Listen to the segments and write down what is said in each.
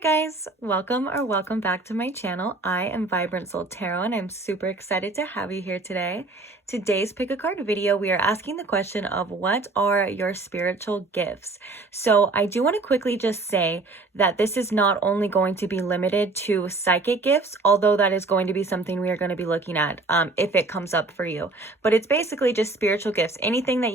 Hi guys, welcome back to my channel. I am Vibrant Soul Tarot and I'm super excited to have you here today. Today's pick a card video, we are asking the question of what are your spiritual gifts? So I do want to quickly just say that this is not only going to be limited to psychic gifts, although that is going to be something we are going to be looking at if it comes up for you. But it's basically just spiritual gifts. Anything that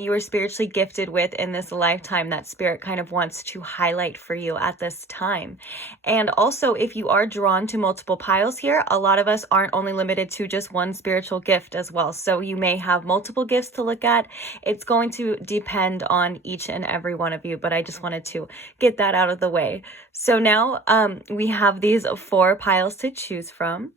you are spiritually gifted with in this lifetime that spirit kind of wants to highlight for you at this time. And also, if you are drawn to multiple piles here, a lot of us aren't only limited to just one spiritual gift as well. So you may have multiple gifts to look at. It's going to depend on each and every one of you, but I just wanted to get that out of the way. So now we have these 4 piles to choose from.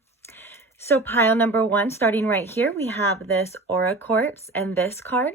So pile number 1, starting right here, we have this aura quartz and this card.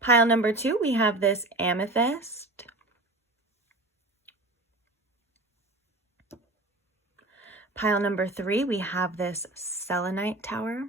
Pile number 2, we have this amethyst. Pile number 3, we have this selenite tower.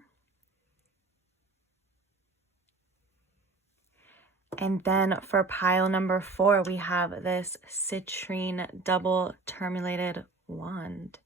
And then for pile number 4, we have this citrine double terminated wand.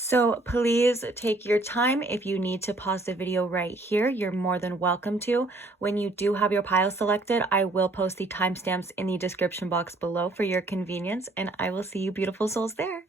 So please take your time. If you need to pause the video right here, you're more than welcome to. When you do have your pile selected, I will post the timestamps in the description box below for your convenience, and I will see you beautiful souls there.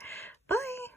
Bye!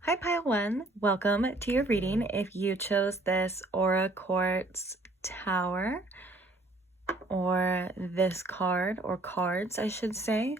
Hi pile 1, welcome to your reading. If you chose this aura quartz tower, or this card, or cards I should say,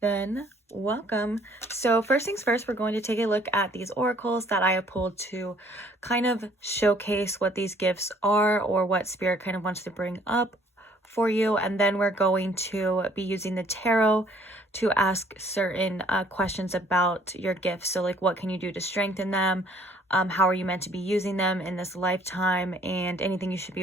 then welcome. So first things first, we're going to take a look at these oracles that I have pulled to kind of showcase what these gifts are or what spirit kind of wants to bring up for you. And then we're going to be using the tarot to ask certain questions about your gifts. So like, what can you do to strengthen them? How are you meant to be using them in this lifetime, and anything you should be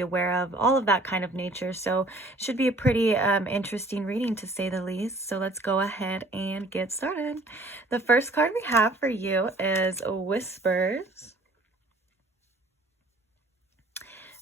aware of, all of that kind of nature. So it should be a pretty interesting reading to say the least. So let's go ahead and get started. The first card we have for you is Whispers.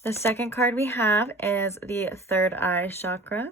The second card we have is the third eye chakra.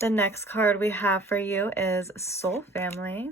The next card we have for you is Soul Family.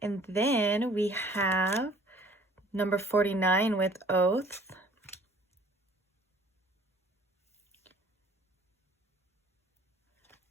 And then we have number 49 with Oath.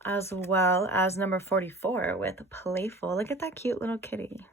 As well as number 44 with Playful. Look at that cute little kitty.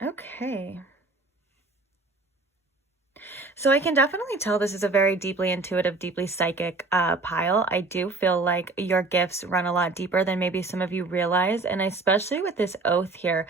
Okay. So I can definitely tell this is a very deeply intuitive, deeply psychic pile. I do feel like your gifts run a lot deeper than maybe some of you realize. And especially with this oath here.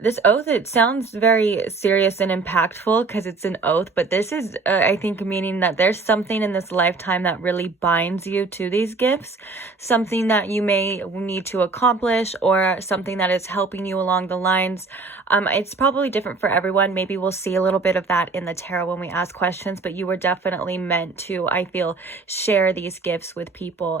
This oath, it sounds very serious and impactful because it's an oath, but this is, I think, meaning that there's something in this lifetime that really binds you to these gifts, something that you may need to accomplish, or something that is helping you along the lines. It's probably different for everyone. Maybe we'll see a little bit of that in the tarot when we ask questions, but you were definitely meant to, I feel, share these gifts with people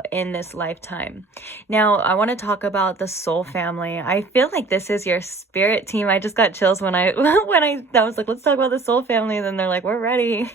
in this lifetime. Now, I want to talk about the Soul Family. I feel like this is your spirit team. I just got chills when I was like, let's talk about the Soul Family, and then they're like, we're ready.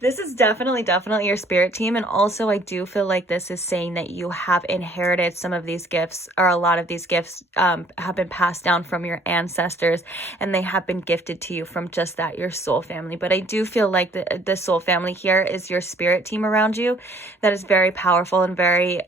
This is definitely your spirit team. And also I do feel like this is saying that you have inherited some of these gifts, or a lot of these gifts have been passed down from your ancestors, and they have been gifted to you from just that, your soul family. But I do feel like the soul family here is your spirit team around you that is very powerful and very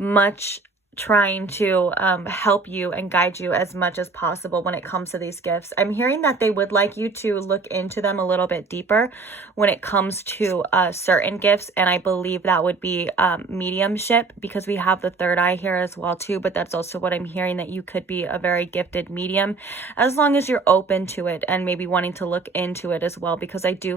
much trying to help you and guide you as much as possible when it comes to these gifts. I'm hearing that they would like you to look into them a little bit deeper when it comes to certain gifts, and I believe that would be mediumship, because we have the third eye here as well too, but that's also what I'm hearing, that you could be a very gifted medium as long as you're open to it and maybe wanting to look into it as well, because I do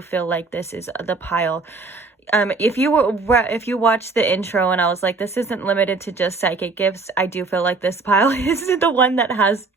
feel like this is the pile. If you watched the intro and I was like, this isn't limited to just psychic gifts, I do feel like this pile is the one that has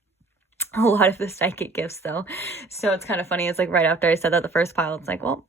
a lot of the psychic gifts though. So it's kind of funny. It's like right after I said that, the first pile, it's like, well,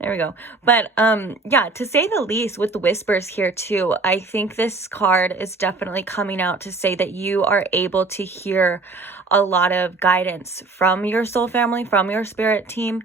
There we go. But yeah, to say the least, with the whispers here too, I think this card is definitely coming out to say that you are able to hear a lot of guidance from your soul family, from your spirit team.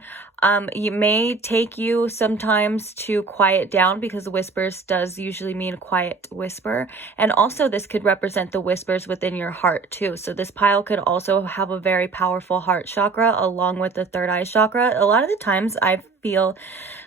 You may take you sometimes to quiet down, because the whispers does usually mean a quiet whisper. And also this could represent the whispers within your heart too. So this pile could also have a very powerful heart chakra along with the third eye chakra. A lot of the times I feel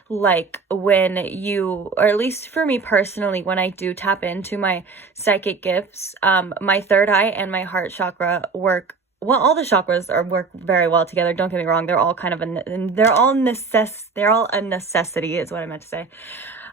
like when you, or at least for me personally, when I do tap into my psychic gifts, my third eye and my heart chakra work well. All the chakras work very well together. Don't get me wrong; they're all kind of they're all a necessity, is what I meant to say.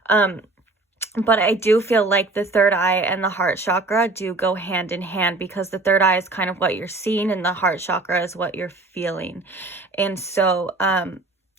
But I do feel like the third eye and the heart chakra do go hand in hand, because the third eye is kind of what you're seeing and the heart chakra is what you're feeling. And so,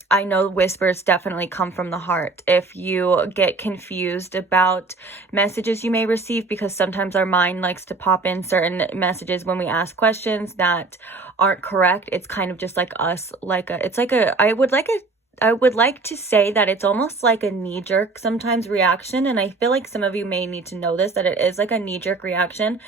I know whispers definitely come from the heart. If you get confused about messages you may receive, because sometimes our mind likes to pop in certain messages when we ask questions that aren't correct. It's kind of just like us, I would like to say that it's almost like a knee-jerk sometimes reaction. And I feel like some of you may need to know this, that it is like a knee-jerk reaction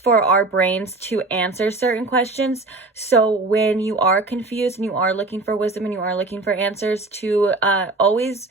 for our brains to answer certain questions. So when you are confused and you are looking for wisdom and you are looking for answers, to always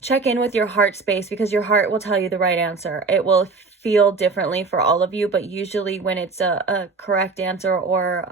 check in with your heart space, because your heart will tell you the right answer. It will feel differently for all of you, but usually when it's a correct answer, or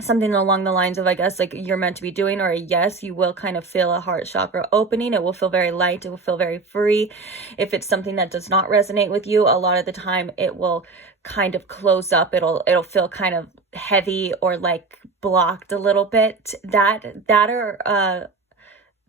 something along the lines of, I guess, like you're meant to be doing, or a yes, you will kind of feel a heart chakra opening. It will feel very light. It will feel very free. If it's something that does not resonate with you, a lot of the time it will kind of close up. It'll feel kind of heavy or like blocked a little bit.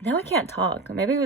Now I can't talk. Maybe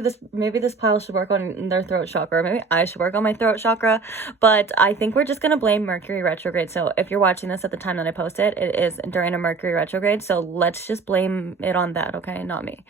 this pile should work on their throat chakra. Maybe I should work on my throat chakra. But I think we're just going to blame Mercury retrograde. So if you're watching this at the time that I post it, it is during a Mercury retrograde. So let's just blame it on that, okay? Not me.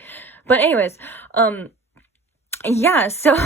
But anyways, yeah, so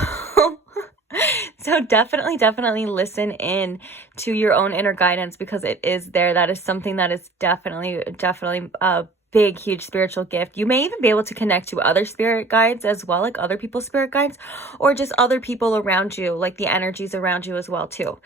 so definitely listen in to your own inner guidance, because it is there. That is something that is definitely big, huge spiritual gift. You may even be able to connect to other spirit guides as well, like other people's spirit guides, or just other people around you, like the energies around you as well too.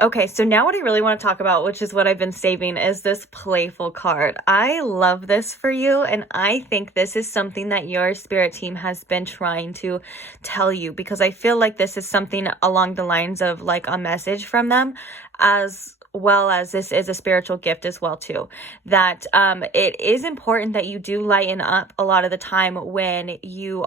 Okay, so now what I really want to talk about, which is what I've been saving, is this playful card. I love this for you, and I think this is something that your spirit team has been trying to tell you, because I feel like this is something along the lines of like a message from them, as well as this is a spiritual gift as well too, that it is important that you do lighten up a lot of the time when you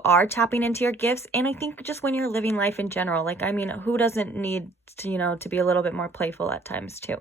are tapping into your gifts. And I think just when you're living life in general, like, I mean, who doesn't need to, to be a little bit more playful at times too?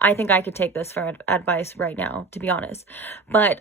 I think I could take this for advice right now, to be honest. But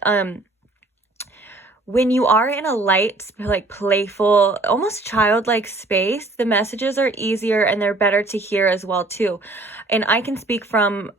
when you are in a light, like playful, almost childlike space, the messages are easier and they're better to hear as well too. And I can speak from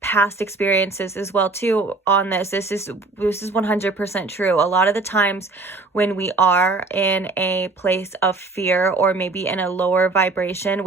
past experiences as well too on this. This is 100% true. A lot of the times when we are in a place of fear, or maybe in a lower vibration,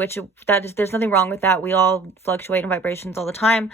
there's nothing wrong with that. We all fluctuate in vibrations all the time.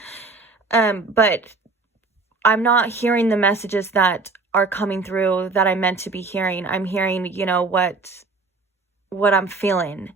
But I'm not hearing the messages that are coming through that I'm meant to be hearing. I'm hearing, what I'm feeling.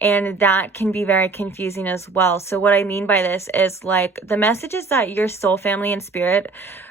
And that can be very confusing as well. So what I mean by this is, like, the messages that your soul family and spirit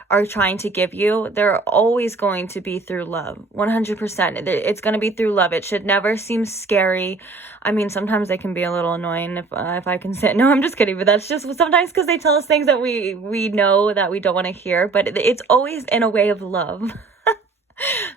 are trying to give you, they're always going to be through love. 100%. It's going to be through love. It should never seem scary. I mean, sometimes they can be a little annoying if I can say, no, I'm just kidding. But that's just sometimes because they tell us things that we know that we don't want to hear. But it's always in a way of love.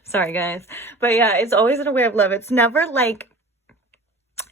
Sorry, guys. But yeah, it's always in a way of love. It's never like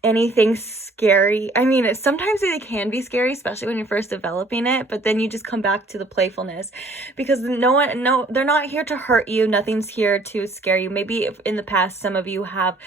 anything scary. I mean, sometimes they can be scary, especially when you're first developing it, but then you just come back to the playfulness, because they're not here to hurt you. Nothing's here to scare you. Maybe if in the past some of you have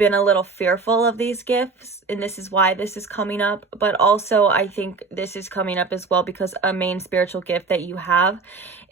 been a little fearful of these gifts, and this is why this is coming up. But also I think this is coming up as well because a main spiritual gift that you have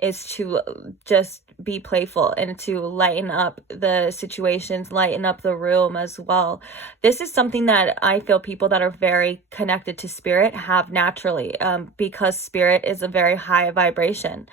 is to just be playful and to lighten up the situations, lighten up the room as well. This is something that I feel people that are very connected to spirit have naturally, because spirit is a very high vibration,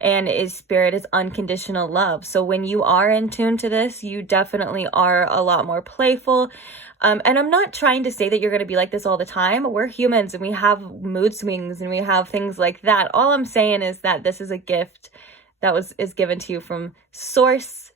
and spirit is unconditional love. So when you are in tune to this, you definitely are a lot more playful. And I'm not trying to say that you're going to be like this all the time. We're humans and we have mood swings and we have things like that. All I'm saying is that this is a gift that is given to you from source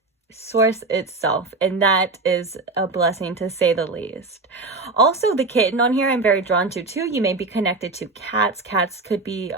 itself, and that is a blessing to say the least. Also, the kitten on here I'm very drawn to too. You may be connected to cats. Cats could be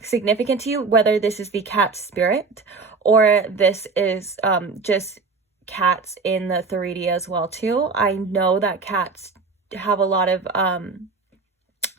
significant to you, whether this is the cat spirit or this is just cats in the 3D as well too. I know that cats have a lot of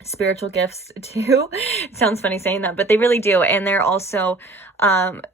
spiritual gifts too. It sounds funny saying that, but they really do. And they're also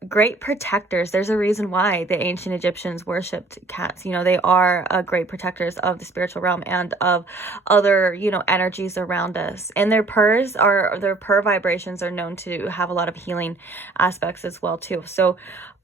great protectors. There's a reason why the ancient Egyptians worshipped cats. You know, they are great protectors of the spiritual realm and of other, you know, energies around us. And their purr vibrations are known to have a lot of healing aspects as well too. So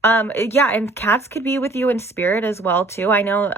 yeah, and cats could be with you in spirit as well too. I know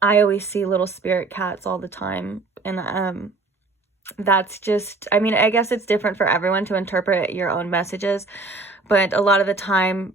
I always see little spirit cats all the time, and that's just, I mean, I guess it's different for everyone to interpret your own messages, but a lot of the time,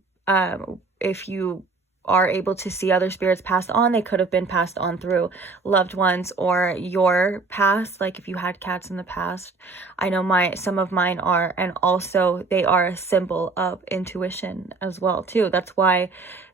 if you are able to see other spirits passed on, they could have been passed on through loved ones or your past. Like if you had cats in the past, I know some of mine are, and also they are a symbol of intuition as well too. That's why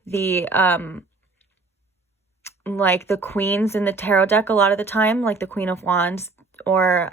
the like the queens in the tarot deck a lot of the time, like the Queen of Wands, or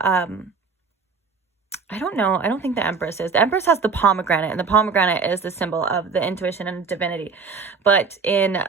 I don't know, I don't think the Empress is. The Empress has the pomegranate, and the pomegranate is the symbol of the intuition and divinity. But in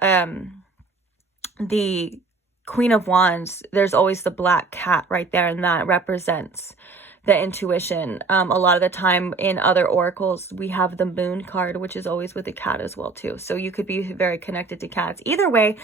the Queen of Wands, there's always the black cat right there, and that represents the intuition. A lot of the time in other oracles, we have the moon card, which is always with a cat as well too. So you could be very connected to cats. Either way,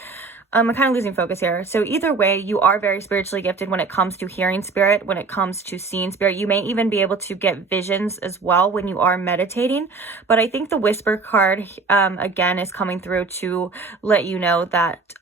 I'm kind of losing focus here. So either way, you are very spiritually gifted when it comes to hearing spirit, when it comes to seeing spirit. You may even be able to get visions as well when you are meditating. But I think the whisper card, again, is coming through to let you know that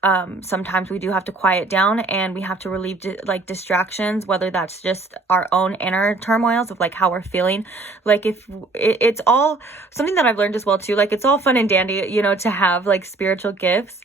sometimes we do have to quiet down and we have to relieve distractions, whether that's just our own inner turmoils of like how we're feeling. Like if it's all something that I've learned as well too, like it's all fun and dandy, you know, to have like spiritual gifts.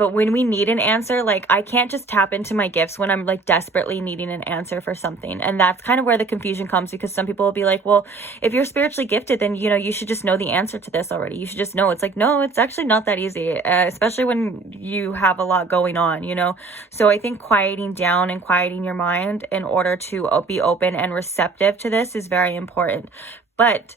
But when we need an answer, like I can't just tap into my gifts when I'm like desperately needing an answer for something. And that's kind of where the confusion comes, because some people will be like, well, if you're spiritually gifted, then, you know, you should just know the answer to this already. You should just know. It's like, no, it's actually not that easy, especially when you have a lot going on, you know? So I think quieting down and quieting your mind in order to be open and receptive to this is very important. But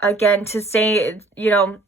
again, to say, you know,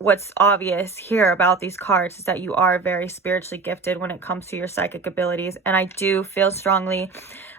what's obvious here about these cards is that you are very spiritually gifted when it comes to your psychic abilities. And I do feel strongly,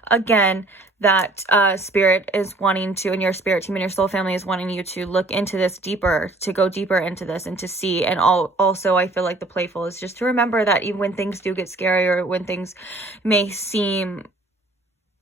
again, that spirit is wanting to, and your spirit team and your soul family is wanting you to look into this deeper, to go deeper into this and to see. And also I feel like the playful is just to remember that even when things do get scary, or when things may seem,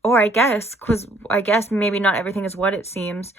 or I guess maybe not everything is what it seems.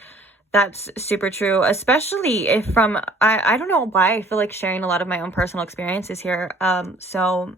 That's super true, especially if I don't know why I feel like sharing a lot of my own personal experiences here. So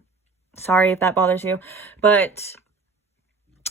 sorry if that bothers you, but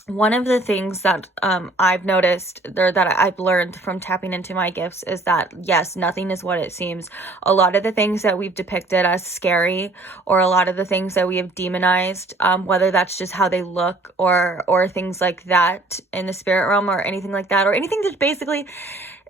one of the things that I've noticed, or that I've learned from tapping into my gifts, is that yes, nothing is what it seems. A lot of the things that we've depicted as scary, or a lot of the things that we have demonized, whether that's just how they look, or things like that in the spirit realm, or anything like that, or anything that's basically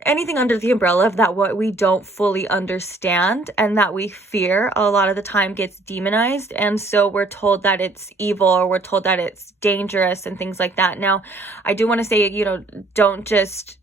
anything under the umbrella of that what we don't fully understand and that we fear, a lot of the time gets demonized. And so we're told that it's evil, or we're told that it's dangerous and things like that. Now, I do want to say, you know, don't just,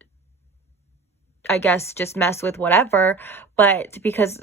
I guess, just mess with whatever, but because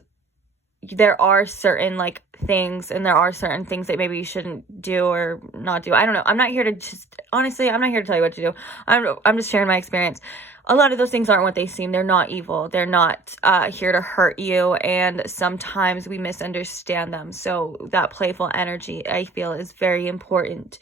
there are certain like things, and there are certain things that maybe you shouldn't do or not do. I don't know. I'm not here to just, honestly, I'm not here to tell you what to do. I'm just sharing my experience. A lot of those things aren't what they seem. They're not evil. They're not here to hurt you. And sometimes we misunderstand them. So that playful energy, I feel, is very important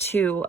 to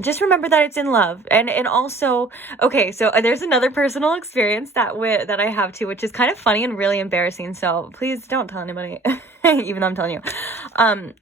just remember that it's in love. And also, okay, so there's another personal experience that I have too, which is kind of funny and really embarrassing. So please don't tell anybody, even though I'm telling you.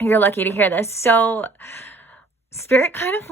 You're lucky to hear this. So Spirit kind of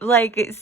like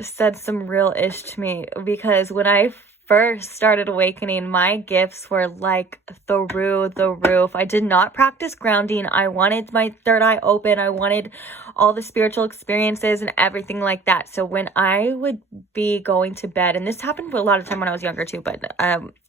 said some real ish to me, because when I first started awakening, my gifts were like through the roof. I did not practice grounding. I wanted my third eye open. I wanted all the spiritual experiences and everything like that. So when I would be going to bed, and this happened a lot of time when I was younger too, but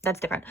that's different.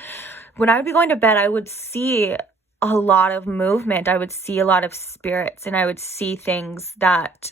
When I would be going to bed, I would see a lot of movement. I would see a lot of spirits, and I would see things that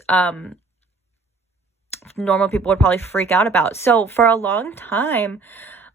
normal people would probably freak out about. So for a long time,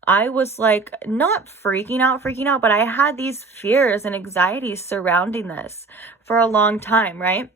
I was like not freaking out, but I had these fears and anxieties surrounding this for a long time, right?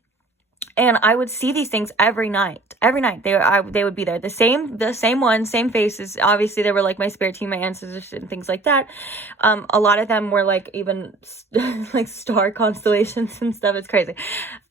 And I would see these things every night. They would be there. The same ones, same faces. Obviously, they were like my spirit team, my ancestors, and things like that. A lot of them were like even like star constellations and stuff. It's crazy.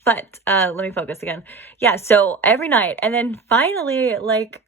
But let me focus again. Yeah, so every night. And then finally, like,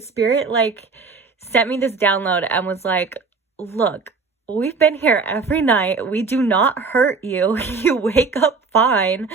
Spirit, like, sent me this download and was like, look, we've been here every night. We do not hurt you. You wake up fine.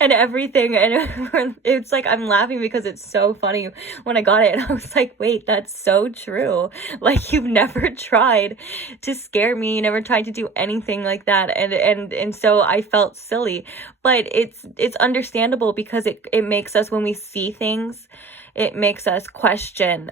And everything. And it's like, I'm laughing because it's so funny. When I got it, I was like, wait, that's so true. Like, you've never tried to scare me. You never tried to do anything like that. And so I felt silly, but it's understandable, because it makes us, when we see things, it makes us question,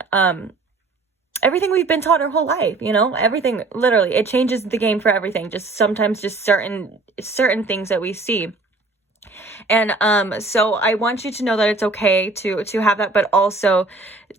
everything we've been taught our whole life, you know, everything, literally, it changes the game for everything. Just sometimes just certain things that we see. And so I want you to know that it's okay to have that, but also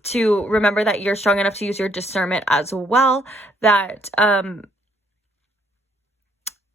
to remember that you're strong enough to use your discernment as well, that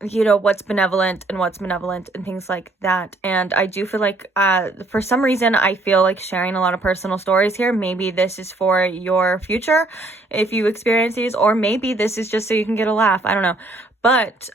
you know what's benevolent and things like that. And I do feel like for some reason I feel like sharing a lot of personal stories here. Maybe this is for your future if you experience these, or maybe this is just so you can get a laugh. I don't know, but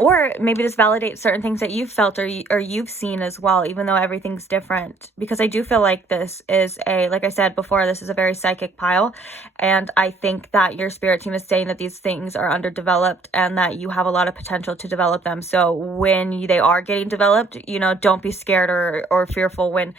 or maybe this validates certain things that you've felt or you've seen as well, even though everything's different. Because I do feel like this is like I said before, this is a very psychic pile. And I think that your spirit team is saying that these things are underdeveloped and that you have a lot of potential to develop them. So when they are getting developed, you know, don't be scared or fearful when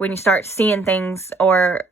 you start seeing things, or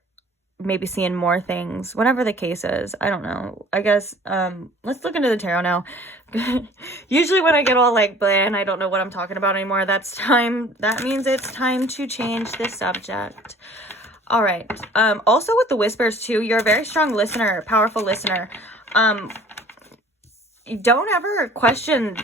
maybe seeing more things, whatever the case is. I don't know. I guess let's look into the tarot now. Usually when I get all like bland, I don't know what I'm talking about anymore, that means it's time to change the subject. All right. Also with the whispers too, you're a very strong listener, powerful listener. Don't ever question,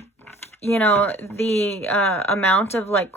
you know, the amount of like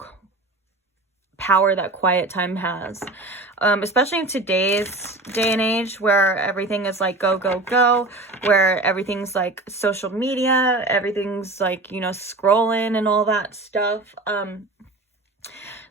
power that quiet time has. Especially in today's day and age, where everything is like go, go, go, where everything's like social media, everything's like, you know, scrolling and all that stuff.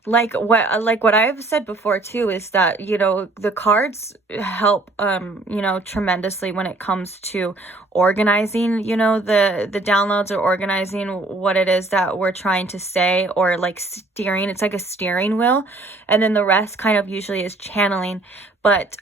Like what I've said before too is that, you know, the cards help, you know, tremendously when it comes to organizing, you know, the downloads, or organizing what it is that we're trying to say, or like steering. It's like a steering wheel, and then the rest kind of usually is channeling. But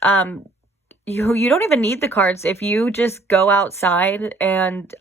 you don't even need the cards if you just go outside and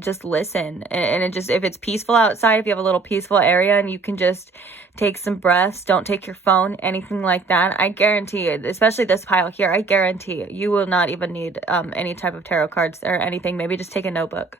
just listen, and it just, if it's peaceful outside, if you have a little peaceful area and you can just take some breaths, don't take your phone, anything like that, I guarantee it, especially this pile here, I guarantee it, you will not even need any type of tarot cards or anything. Maybe just take a notebook.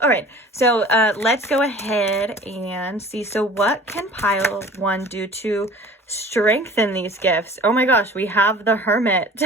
All right, so let's go ahead and see. So what can pile one do to strengthen these gifts? Oh my gosh, we have the Hermit.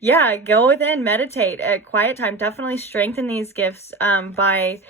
Yeah, go within, meditate at quiet time. Definitely strengthen these gifts by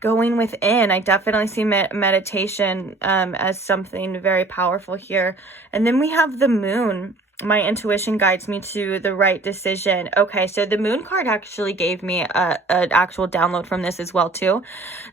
going within. I definitely see meditation as something very powerful here. And then we have the Moon. my intuition guides me to the right decision. Okay, so the moon card actually gave me an actual download from this as well too.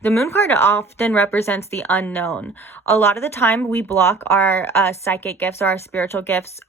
The moon card often represents the unknown. A lot of the time we block our psychic gifts or our spiritual gifts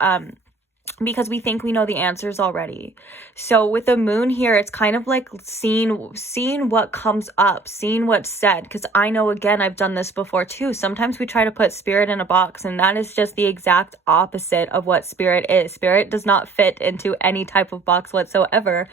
because we think we know the answers already. So with the moon here, it's kind of like seeing what comes up, seeing what's said. Because I know, again, I've done this before too. Sometimes we try to put spirit in a box, and that is just the exact opposite of what spirit is. Spirit does not fit into any type of box whatsoever.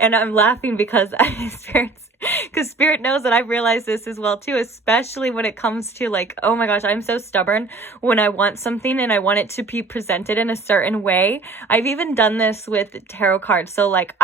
And I'm laughing because spirit knows that I've realized this as well too, especially when it comes to like, oh my gosh, I'm so stubborn when I want something and I want it to be presented in a certain way. I've even done this with tarot cards. So like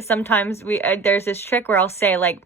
sometimes there's this trick where I'll say like,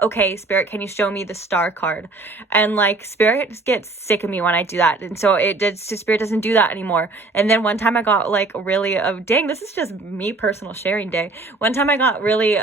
okay, spirit, can you show me the star card? And like spirit gets sick of me when I do that. And so spirit doesn't do that anymore. And then one time I got like really, dang, this is just me personal sharing day. One time I got really,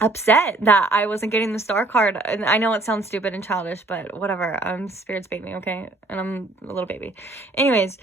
upset that I wasn't getting the star card. And I know it sounds stupid and childish, but whatever. I'm spirit's baby, okay? And I'm a little baby. Anyways,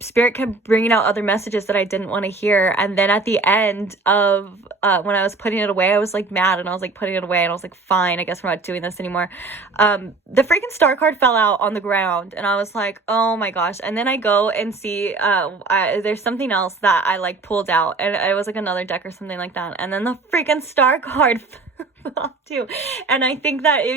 spirit kept bringing out other messages that I didn't want to hear. And then at the end of when I was putting it away, I was like mad and I was like putting it away and I was like, fine, I guess we're not doing this anymore. The freaking star card fell out on the ground and I was like, oh my gosh. And then I go and see there's something else that I like pulled out and it was like another deck or something like that. And then the freaking star card fell off too. And I think that it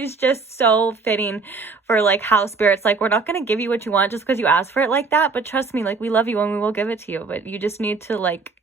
was just so fitting for like how spirit's like, we're not going to give you what you want just because you asked for it like that. But trust me, like we love you and we will give it to you. But you just need to like,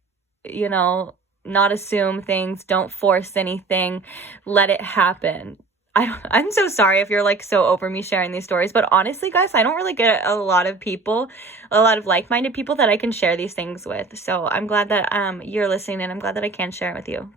you know, not assume things. Don't force anything. Let it happen. I'm so sorry if you're like so over me sharing these stories, but honestly guys, I don't really get a lot of like-minded people that I can share these things with. So I'm glad that you're listening and I'm glad that I can share it with you.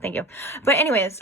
Thank you. But anyways,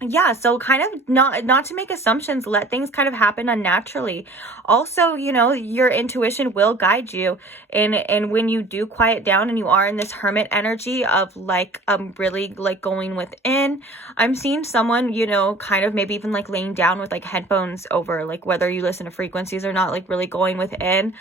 yeah, so kind of not to make assumptions, let things kind of happen unnaturally. Also, you know, your intuition will guide you. And when you do quiet down and you are in this hermit energy of like, really like going within, I'm seeing someone, you know, kind of maybe even like laying down with like headphones over, like whether you listen to frequencies or not, like really going within.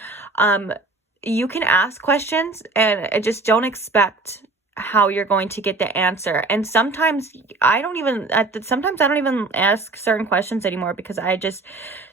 You can ask questions and just don't expect how you're going to get the answer. And sometimes I don't even ask certain questions anymore because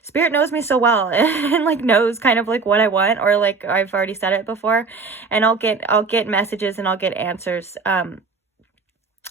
spirit knows me so well and like knows kind of like what I want, or like I've already said it before, and I'll get messages and I'll get answers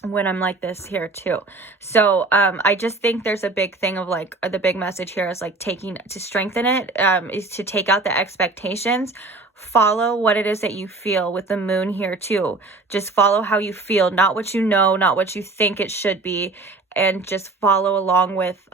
when I'm like this here too. So I just think there's a big thing of like the big message here is like to strengthen it, is to take out the expectations. Follow what it is that you feel with the moon here too. Just follow how you feel, not what you know, not what you think it should be, and just follow along with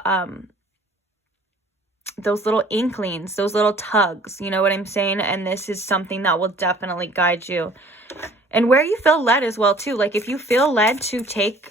those little inklings, those little tugs, you know what I'm saying? And this is something that will definitely guide you. And where you feel led as well too. Like if you feel led to take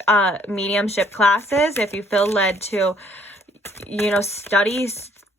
mediumship classes, if you feel led to, you know, study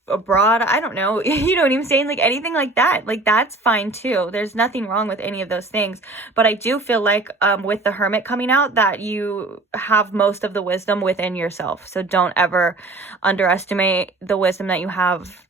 abroad, I don't know, you know what I'm saying, like anything like that, like that's fine too. There's nothing wrong with any of those things. But I do feel like with the hermit coming out, that you have most of the wisdom within yourself. So don't ever underestimate the wisdom that you have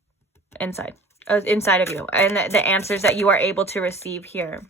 inside of you and the answers that you are able to receive here.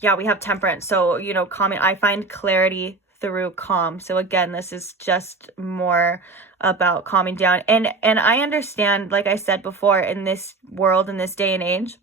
Yeah, we have temperance. So, you know, calming. I find clarity through calm. So again, this is just more about calming down. And I understand, like I said before, in this world, in this day and age,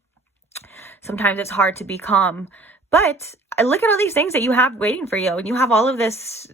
sometimes it's hard to be calm. But look at all these things that you have waiting for you. And you have all of these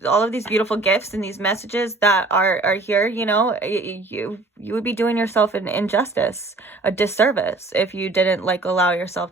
beautiful gifts and these messages that are here, you know. You would be doing yourself an injustice, a disservice, if you didn't like allow yourself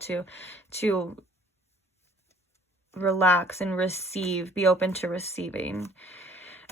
to relax and receive, be open to receiving.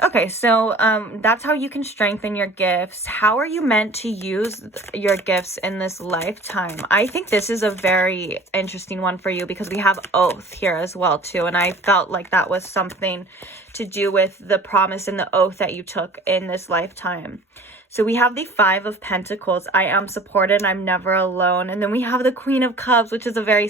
Okay, so that's how you can strengthen your gifts. How are you meant to use your gifts in this lifetime? I think this is a very interesting one for you because we have oath here as well too, and I felt like that was something to do with the promise and the oath that you took in this lifetime. So we have the 5 of Pentacles. I am supported. I'm never alone. And then we have the Queen of Cups, which is a very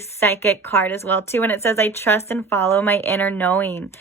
psychic card as well too. And it says, I trust and follow my inner knowing.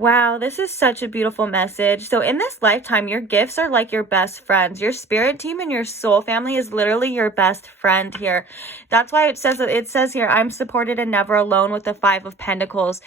Wow, this is such a beautiful message. So in this lifetime, your gifts are like your best friends. Your spirit team and your soul family is literally your best friend here. That's why it says here, I'm supported and never alone, with the 5 of Pentacles.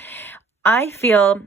I feel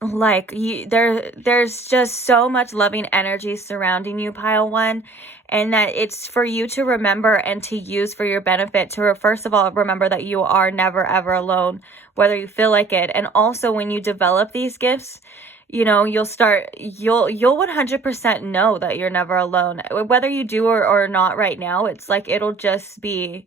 like there's just so much loving energy surrounding you, pile 1, and that it's for you to remember and to use for your benefit, to first of all remember that you are never ever alone, whether you feel like it. And also, when you develop these gifts, you know, you'll 100% know that you're never alone, whether you do or not right now. It's like it'll just be,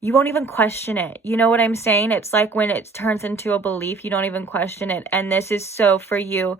you won't even question it. You know what I'm saying? It's like when it turns into a belief, you don't even question it. And this is so for you,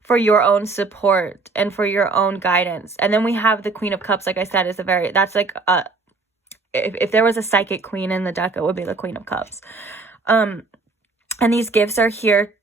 for your own support and for your own guidance. And then we have the Queen of Cups, like I said, is that's like, if there was a psychic queen in the deck, it would be the Queen of Cups. And these gifts are here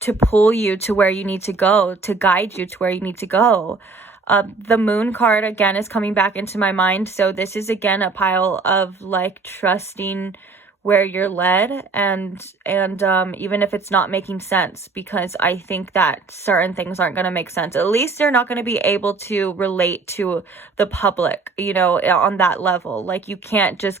to pull you to where you need to go, to guide you to where you need to go. The Moon card, again, is coming back into my mind. So this is, again, a pile of, like, trusting where you're led, and even if it's not making sense, because I think that certain things aren't going to make sense. At least you're not going to be able to relate to the public, you know, on that level. Like, you can't just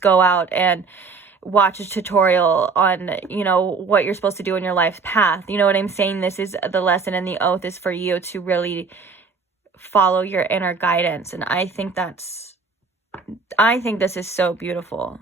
go out and watch a tutorial on, you know, what you're supposed to do in your life path. You know what I'm saying? This is the lesson, and the oath is for you to really follow your inner guidance. And I think this is so beautiful.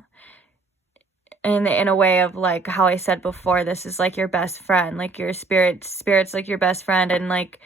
And in a way of, like how I said before, this is like your best friend, like your spirit's like your best friend. And like,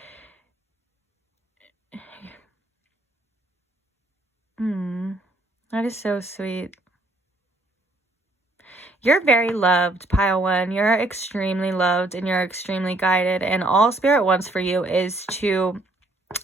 that is so sweet. You're very loved, pile 1. You're extremely loved, and you're extremely guided. And all spirit wants for you is to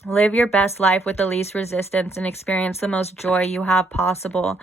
live your best life with the least resistance and experience the most joy you have possible.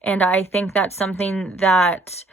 And I think that's something that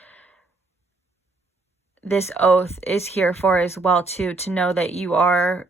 this oath is here for as well, too, to know that you are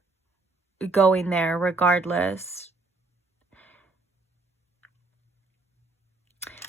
going there regardless.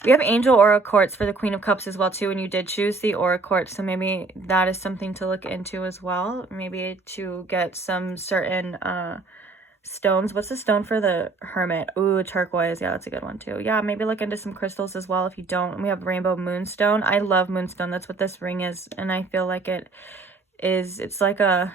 We have Angel Aura Quartz for the Queen of Cups as well, too, and you did choose the Aura Quartz, so maybe that is something to look into as well. Maybe to get some certain stones. What's the stone for the Hermit? Ooh, turquoise. Yeah, that's a good one too. Yeah, maybe look into some crystals as well if you don't. We have Rainbow Moonstone. I love Moonstone. That's what this ring is, and I feel like it is. It's like a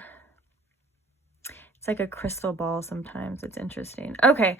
crystal ball sometimes. It's interesting. Okay,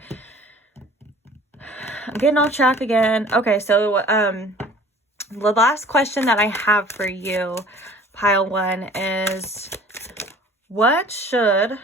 I'm getting off track again. Okay, so the last question that I have for you, pile 1, is what should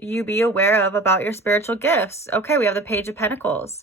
you be aware of about your spiritual gifts? Okay, we have the Page of Pentacles.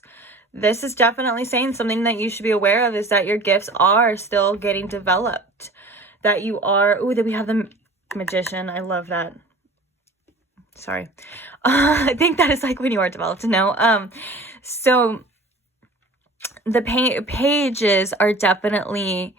This is definitely saying something that you should be aware of is that your gifts are still getting developed. That you are, ooh, that we have the Magician. I love that. Sorry. I think that is like when you are developed. No. So the pages are definitely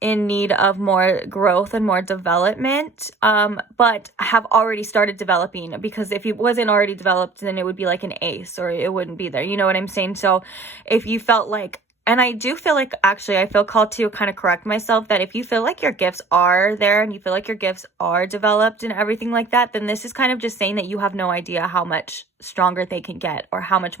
in need of more growth and more development, but have already started developing, because if it wasn't already developed, then it would be like an ace, or it wouldn't be there. You know what I'm saying? So if you felt like, and I do feel like, actually, I feel called to kind of correct myself, that if you feel like your gifts are there and you feel like your gifts are developed and everything like that, then this is kind of just saying that you have no idea how much stronger they can get, or how much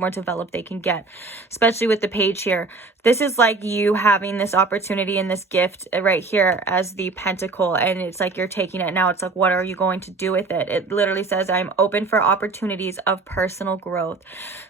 more developed they can get, especially with the page here. This is like you having this opportunity and this gift right here as the pentacle, and it's like you're taking it now. It's like, what are you going to do with it? It literally says, I'm open for opportunities of personal growth.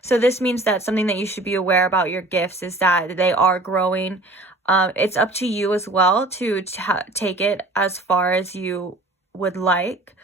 So this means that something that you should be aware about your gifts is that they are growing. It's up to you as well to take it as far as you would like.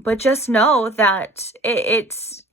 But just know that it's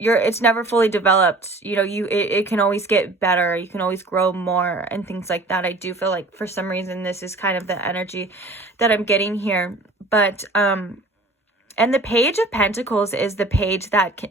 never fully developed. You know, it can always get better. You can always grow more and things like that. I do feel like for some reason this is kind of the energy that I'm getting here. But and the Page of Pentacles is the page that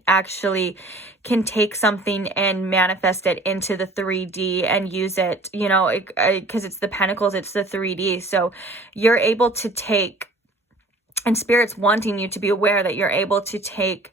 can take something and manifest it into the 3D and use it, you know, because it's the Pentacles, it's the 3D. So you're able to take, and Spirit's wanting you to be aware that you're able to take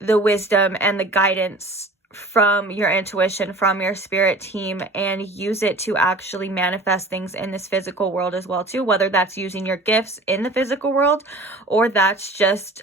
the wisdom and the guidance from your intuition, from your spirit team, and use it to actually manifest things in this physical world as well too, whether that's using your gifts in the physical world, or that's just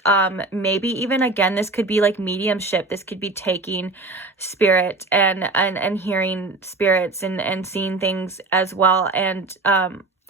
maybe even, again, this could be like mediumship. This could be taking spirit and hearing spirits and seeing things as well, and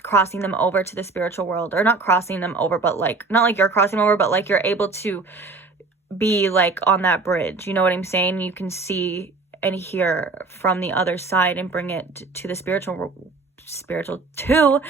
crossing them over to the spiritual world, or not crossing them over, but like, not like you're crossing over, but like you're able to be like on that bridge, you know what I'm saying? You can see and hear from the other side and bring it to the spiritual to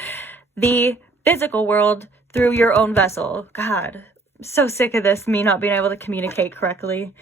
the physical world through your own vessel. God, I'm so sick of this, me not being able to communicate correctly.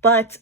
But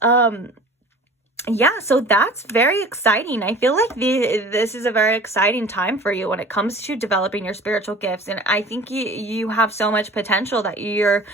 yeah, so that's very exciting. I feel like this is a very exciting time for you when it comes to developing your spiritual gifts. And I think you have so much potential that you're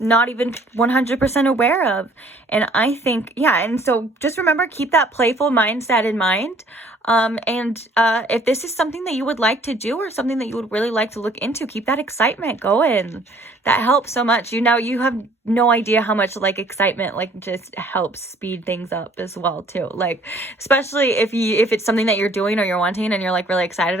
not even 100% aware of. And I think, yeah, and so just remember, keep that playful mindset in mind. And if this is something that you would like to do, or something that you would really like to look into, keep that excitement going. That helps so much. You have no idea how much like excitement like just helps speed things up as well too. Like, especially if it's something that you're doing or you're wanting and you're like really excited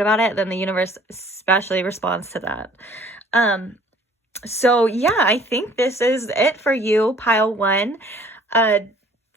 about it, then the universe especially responds to that. So yeah, I think this is it for you, pile 1.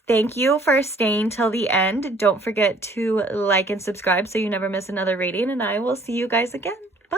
Thank you for staying till the end. Don't forget to like and subscribe so you never miss another reading, and I will see you guys again. Bye.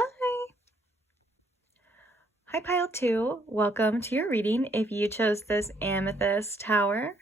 Hi, pile 2. Welcome to your reading. If you chose this amethyst tower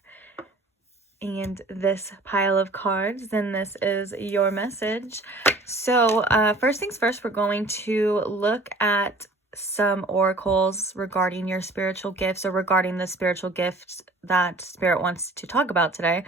and this pile of cards, then this is your message. So first things first, we're going to look at some oracles regarding your spiritual gifts, or regarding the spiritual gifts that Spirit wants to talk about today.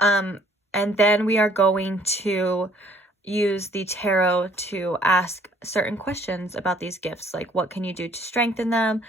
And then we are going to use the tarot to ask certain questions about these gifts, like what can you do to strengthen them?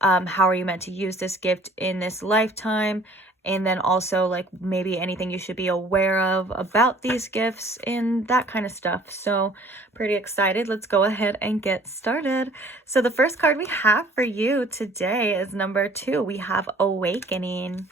How are you meant to use this gift in this lifetime? And then also like maybe anything you should be aware of about these gifts and that kind of stuff. So pretty excited. Let's go ahead and get started. So the first card we have for you today is number 2. We have Awakening.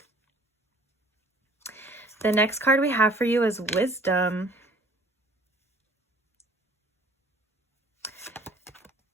The next card we have for you is Wisdom.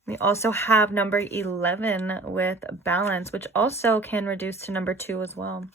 We also have number 11 with Balance, which also can reduce to number 2 as well.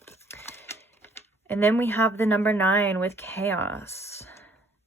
And then we have the number 9 with Chaos.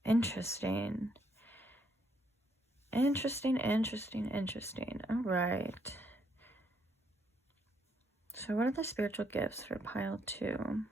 Interesting. Interesting. All right. So what are the spiritual gifts for pile 2?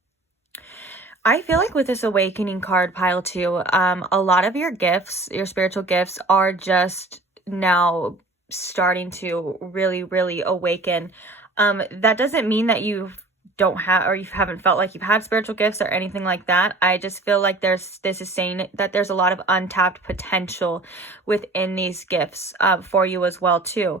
I feel like with this Awakening card, pile 2, a lot of your gifts, your spiritual gifts, are just now starting to really, really awaken. That doesn't mean that you don't have, or you haven't felt like you've had spiritual gifts or anything like that. I just feel like this is saying that there's a lot of untapped potential within these gifts for you as well too.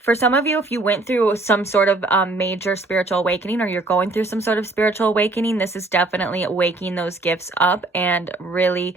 For some of you, if you went through some sort of major spiritual awakening, or you're going through some sort of spiritual awakening, this is definitely waking those gifts up and really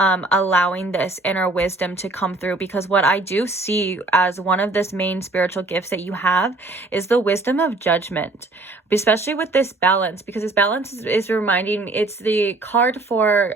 allowing this inner wisdom to come through. Because what I do see as one of this main spiritual gifts that you have is the wisdom of judgment, especially with this Balance, because this Balance is reminding me, it's the card for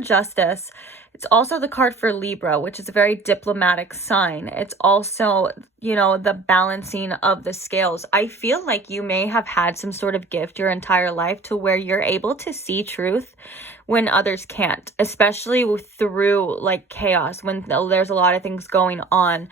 justice. It's also the card for Libra, which is a very diplomatic sign. It's also, the balancing of the scales. I feel like you may have had some sort of gift your entire life to where you're able to see truth when others can't, especially through like chaos, when there's a lot of things going on.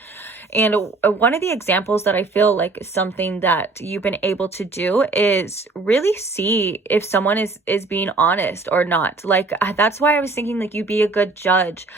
And one of the examples that I feel like is something that you've been able to do is really see if someone is being honest or not. Like, that's why I was thinking like you'd be a good judge.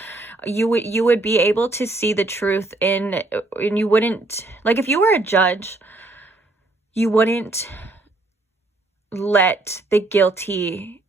You would be able to see the truth and you wouldn't, like, if you were a judge, you wouldn't let the guilty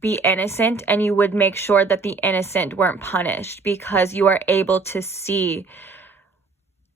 be innocent, and you would make sure that the innocent weren't punished, because you are able to see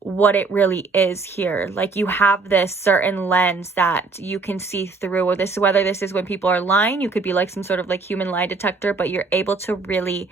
what it really is here. Like, you have this certain lens that you can see through this, whether this is when people are lying, you could be like some sort of like human lie detector, but you're able to really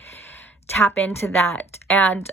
tap into that. And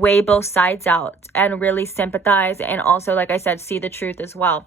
weigh both sides out and really sympathize, and also, like I said, see the truth as well.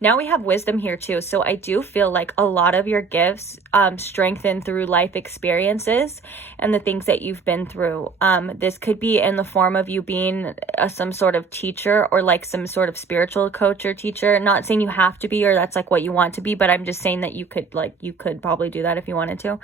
Now we have wisdom here too. So I do feel like a lot of your gifts strengthen through life experiences and the things that you've been through. This could be in the form of you being some sort of teacher, or like some sort of spiritual coach or teacher. Not saying you have to be, or that's like what you want to be, but I'm just saying that you could probably do that if you wanted to,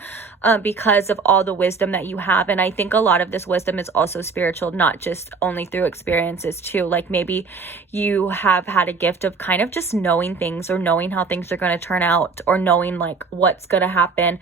because of all the wisdom that you have. And I think a lot of this wisdom is also spiritual, not just only through experiences too. Like maybe you have had a gift of kind of just knowing things, or knowing how things are going to turn out, or knowing like what's going to happen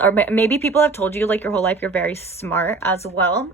or maybe people have told you like your whole life you're very smart as well.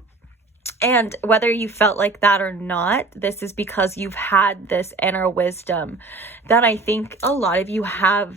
And whether you felt like that or not, this is because you've had this inner wisdom that I think a lot of you have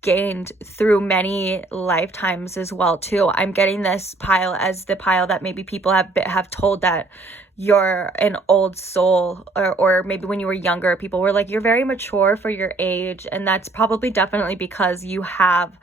gained through many lifetimes as well too. I'm getting this pile as the pile that maybe people have told that you're an old soul, or maybe when you were younger, people were like, you're very mature for your age. And that's probably definitely because you have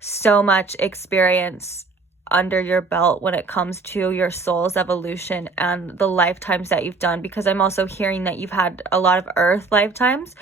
so much experience under your belt when it comes to your soul's evolution and the lifetimes that you've done. Because I'm also hearing that you've had a lot of earth lifetimes,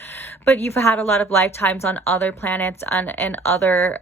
but you've had a lot of lifetimes on other planets and other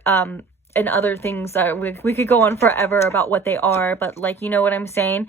things that we could go on forever about what they are, but like, you know what I'm saying?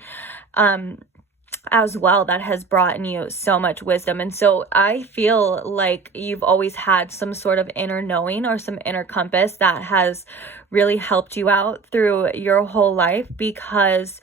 As well, that has brought in you so much wisdom. And so I feel like you've always had some sort of inner knowing or some inner compass that has really helped you out through your whole life. Because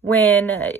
whatever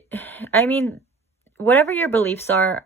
your beliefs are,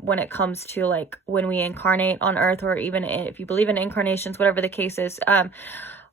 when it comes to like when we incarnate on earth, or even if you believe in incarnations, whatever the case is,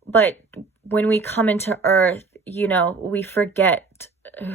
but when we come into earth, we forget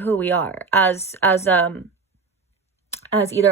who we are as either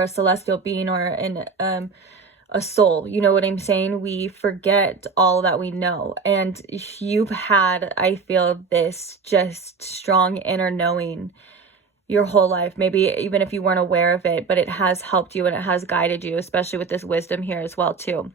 a celestial being or a soul. You know what I'm saying? We forget all that we know. And you've had, I feel, this just strong inner knowing your whole life, maybe even if you weren't aware of it, but it has helped you and it has guided you, especially with this wisdom here as well too.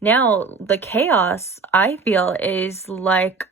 Now, the chaos, I feel, is like,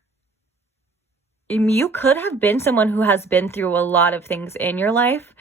you could have been someone who has been through a lot of things in your life.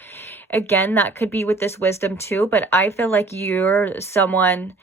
Again, that could be with this wisdom too, but I feel like you're someone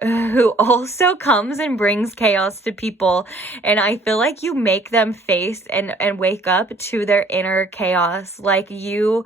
who also comes and brings chaos to people. And I feel like you make them face and wake up to their inner chaos. Like you,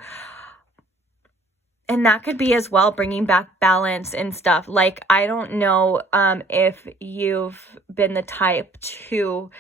and that could be as well bringing back balance and stuff. Like, I don't know if you've been the type to,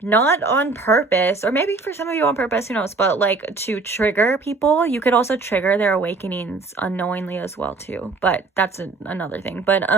not on purpose, or maybe for some of you on purpose, who knows, but like to trigger people. You could also trigger their awakenings unknowingly as well too, but that's another thing. But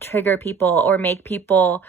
trigger people or make people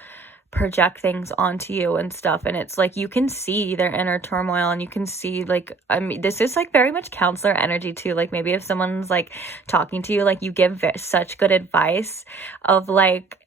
project things onto you and stuff, and it's like you can see their inner turmoil, and you can see, like, this is like very much counselor energy too. Like maybe if someone's like talking to you, like you give such good advice of like,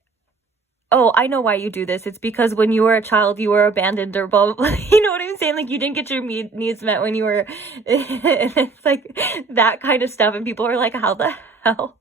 oh, I know why you do this. It's because when you were a child, you were abandoned or blah, blah, blah. You know what I'm saying? Like, you didn't get your needs met when you were, it's like that kind of stuff. And people are like, how the hell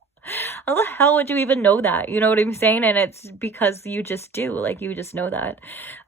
would you even know that? You know what I'm saying? And it's because you just do, like, you just know that.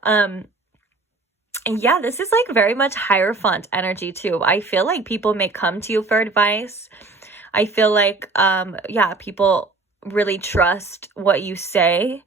And yeah, this is like very much Hierophant energy too. I feel like people may come to you for advice. I feel like, people really trust what you say.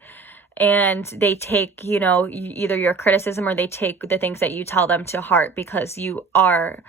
And they take, either your criticism or they take the things that you tell them to heart, because you are,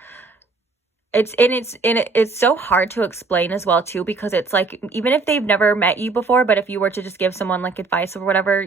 it's so hard to explain as well too, because it's like, even if they've never met you before, but if you were to just give someone like advice or whatever,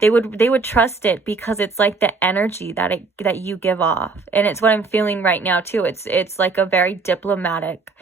they would trust it, because it's like the energy that you give off. And it's what I'm feeling right now too. It's like a very diplomatic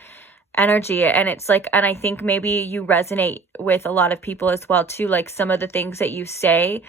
energy, and it's like, and I think maybe you resonate with a lot of people as well too. Like some of the things that you say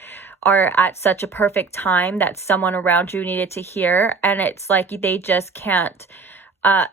are at such a perfect time that someone around you needed to hear, and it's like they just can't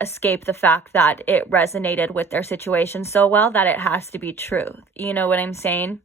escape the fact that it resonated with their situation so well that it has to be truth. You know what I'm saying?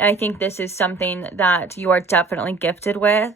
And I think this is something that you are definitely gifted with.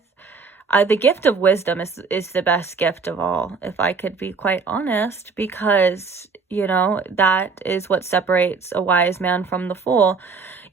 The gift of wisdom is the best gift of all, if I could be quite honest, because, that is what separates a wise man from the fool.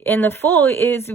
And the fool is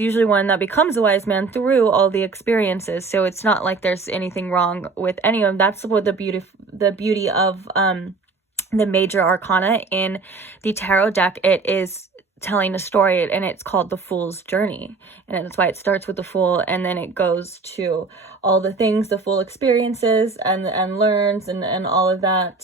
usually one that becomes a wise man through all the experiences. So it's not like there's anything wrong with any of them. That's what the beauty of the major arcana in the tarot deck. It is telling a story, and it's called the Fool's Journey, and that's why it starts with the Fool, and then it goes to all the things the Fool experiences and learns and all of that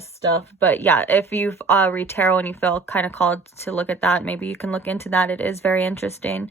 stuff. But yeah, if you've read tarot and you feel kind of called to look at that, maybe you can look into that. It is very interesting,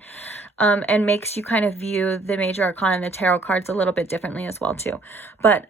and makes you kind of view the major arcana and the tarot cards a little bit differently as well too. But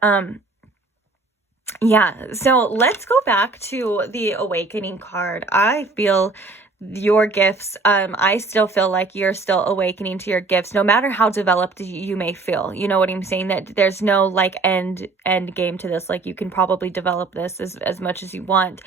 yeah, so let's go back to the Awakening card. I feel your gifts, I still feel like you're still awakening to your gifts, no matter how developed you may feel. You know what I'm saying? That there's no like end game to this. Like, you can probably develop this as much as you want.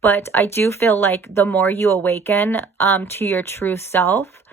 But I do feel like the more you awaken to your true self,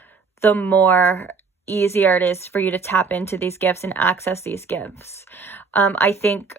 the more easier it is for you to tap into these gifts and access these gifts. I think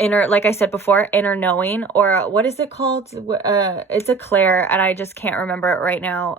like I said before, inner knowing, or what is it called? It's a clair, and I just can't remember it right now.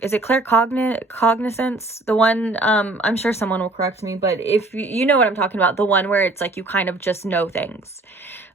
Is it cognizance? The one, I'm sure someone will correct me, but if you know what I'm talking about, the one where it's like you kind of just know things,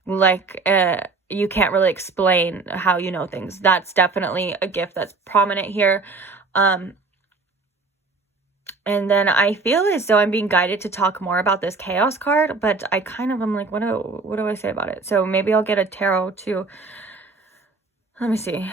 like you can't really explain how you know things. That's definitely a gift that's prominent here. And then I feel as though I'm being guided to talk more about this chaos card, but I'm like, what do I say about it? So maybe I'll get a tarot too. Let me see.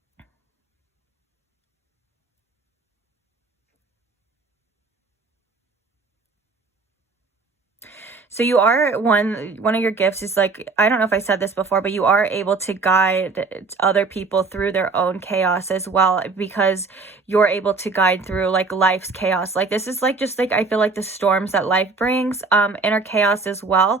So you are one of your gifts is like, I don't know if I said this before, but you are able to guide other people through their own chaos as well, because you're able to guide through like life's chaos. Like, this is like, just like, I feel like the storms that life brings, inner chaos as well.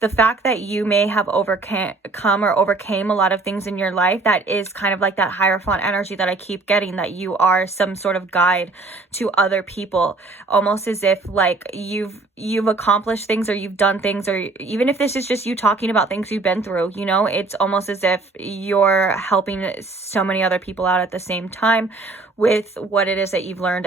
The fact that you may have overcome or overcame a lot of things in your life, that is kind of like that Hierophant energy that I keep getting, that you are some sort of guide to other people, almost as if like you've accomplished things, or you've done things, or even if this is just you talking about things you've been through, you know, it's almost as if you're helping so many other people out at the same time with what it is that you've learned,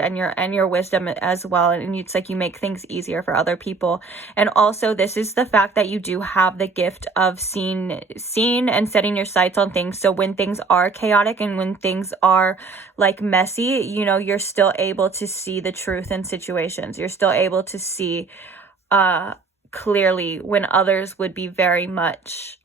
and your wisdom as well. And it's like you make things easier for other people. And also, this is the fact that you do have the gift of seeing and setting your sights on things. So when things are chaotic and when things are like messy, you know, you're still able to see the truth in situations. You're still able to see clearly when others would be very much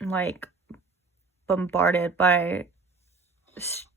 like bombarded by,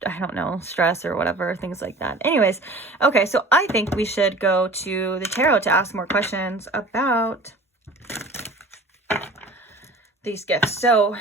I don't know, stress or whatever, things like that. Anyways, okay, so I think we should go to the tarot to ask more questions about these gifts. So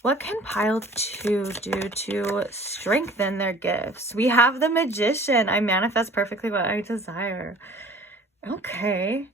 what can pile 2 do to strengthen their gifts? We have the Magician. I manifest perfectly what I desire. Okay.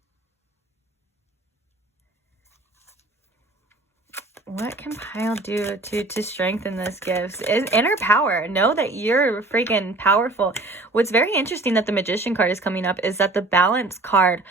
What can pile do to strengthen this gifts? Is inner power. Know that you're freaking powerful. What's very interesting that the Magician card is coming up is that the Balance card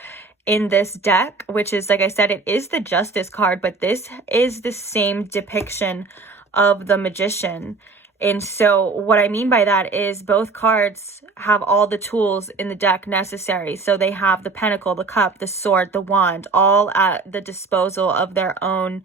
in this deck, which is, like I said, it is the Justice card, but this is the same depiction of the Magician. And so what I mean by that is both cards have all the tools in the deck necessary. So they have the Pentacle, the Cup, the Sword, the Wand, all at the disposal of their own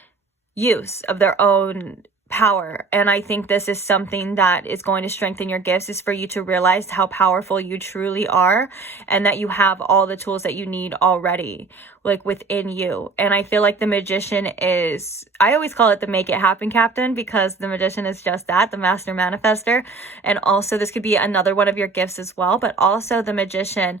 use, of their own power. And I think this is something that is going to strengthen your gifts, is for you to realize how powerful you truly are, and that you have all the tools that you need already, like within you. And I feel like the Magician is, I always call it the Make It Happen Captain, because the Magician is just that, the Master Manifester. And also this could be another one of your gifts as well, but also the Magician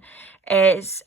is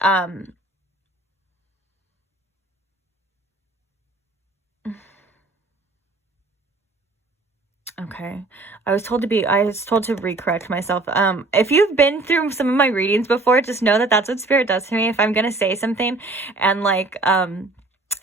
okay. I was told to recorrect myself. If you've been through some of my readings before, just know that that's what Spirit does to me. If I'm going to say something and like,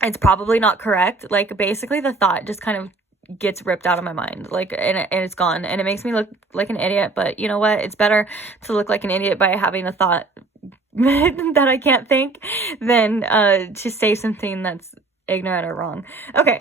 it's probably not correct, like basically the thought just kind of gets ripped out of my mind, like, and it's gone, and it makes me look like an idiot. But you know what? It's better to look like an idiot by having a thought that I can't think than, to say something that's ignorant or wrong. Okay.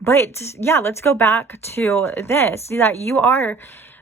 But yeah, let's go back to this, that you are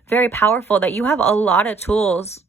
very powerful, that you have a lot of tools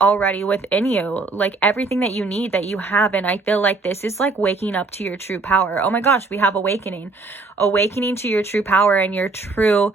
already within you, like everything that you need that you have. And I feel like this is like waking up to your true power. Oh my gosh, we have awakening to your true power, and your true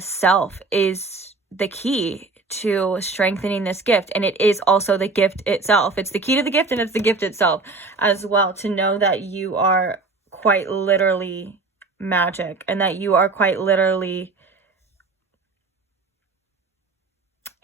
self is the key to strengthening this gift. And it is also the gift itself. It's the key to the gift, and it's the gift itself as well, to know that you are quite literally magic, and that you are quite literally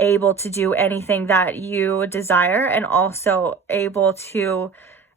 able to do anything that you desire, and also able to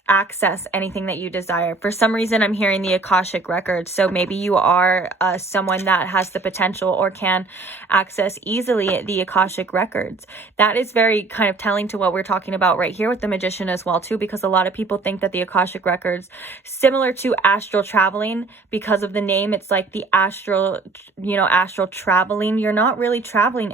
access anything that you desire. For some reason, I'm hearing the Akashic records. So maybe you are someone that has the potential or can access easily the Akashic records. That is very kind of telling to what we're talking about right here with the Magician as well too, because a lot of people think that the Akashic records, similar to astral traveling, because of the name, it's like the astral, astral traveling. You're not really traveling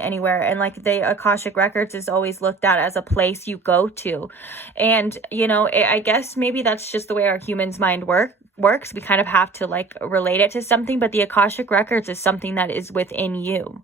anywhere. And like the Akashic records is always looked at as a place you go to. And, I guess maybe that's just the way our humans mind works. We kind of have to like relate it to something, but the Akashic records is something that is within you.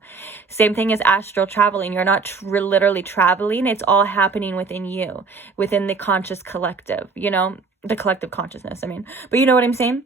Same thing as astral traveling. You're not literally traveling. It's all happening within you, within the conscious collective, the collective consciousness, but you know what I'm saying?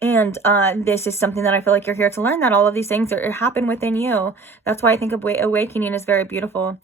And this is something that I feel like you're here to learn, that all of these things happen within you. That's why I think awakening is very beautiful.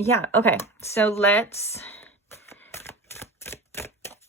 Yeah, okay. So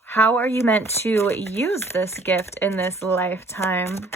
how are you meant to use this gift in this lifetime?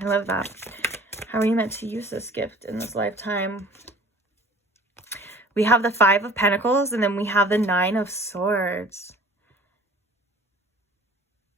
I love that. How are you meant to use this gift in this lifetime? We have the 5 of Pentacles, and then we have the 9 of Swords.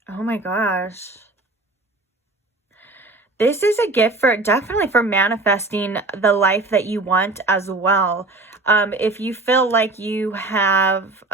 Oh my gosh. This is a gift definitely for manifesting the life that you want as well. If you feel like you have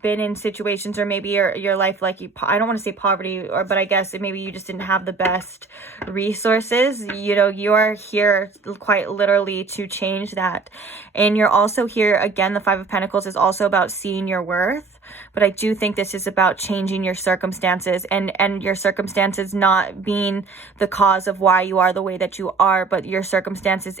been in situations, or maybe your life, like I don't want to say poverty, but I guess maybe you just didn't have the best resources, you are here quite literally to change that. And you're also here, again, the 5 of Pentacles is also about seeing your worth. But I do think this is about changing your circumstances, and your circumstances not being the cause of why you are the way that you are, but your circumstances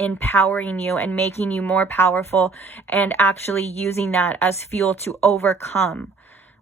empowering you and making you more powerful, and actually using that as fuel to overcome,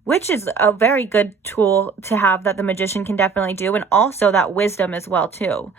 which is a very good tool to have, that the Magician can definitely do. And also that wisdom as well too.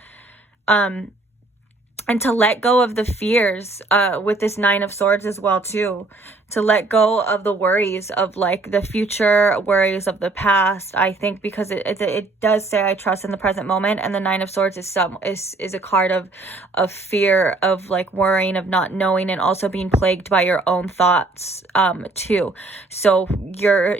And to let go of the fears with this 9 of Swords as well too. To let go of the worries of like the future, worries of the past. I think because it does say I trust in the present moment, and the 9 of Swords is a card of fear, of like worrying, of not knowing, and also being plagued by your own thoughts too. So you're,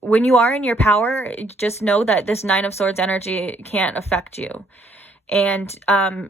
when you are in your power, just know that this 9 of Swords energy can't affect you. And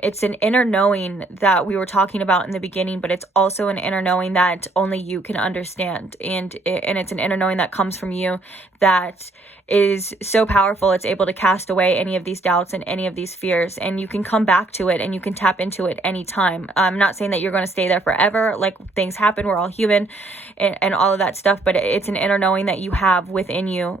it's an inner knowing that we were talking about in the beginning, but it's also an inner knowing that only you can understand. And it's an inner knowing that comes from you that is so powerful. It's able to cast away any of these doubts and any of these fears. And you can come back to it, and you can tap into it anytime. I'm not saying that you're going to stay there forever. Like, things happen. We're all human and all of that stuff. But it's an inner knowing that you have within you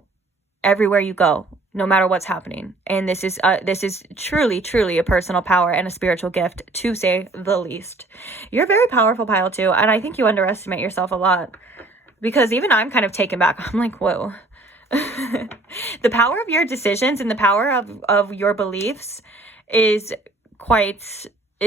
everywhere you go, no matter what's happening. And this is truly, truly a personal power and a spiritual gift, to say the least. You're a very powerful pile too, and I think you underestimate yourself a lot, because even I'm kind of taken back. I'm like, whoa. The power of your decisions and the power of your beliefs is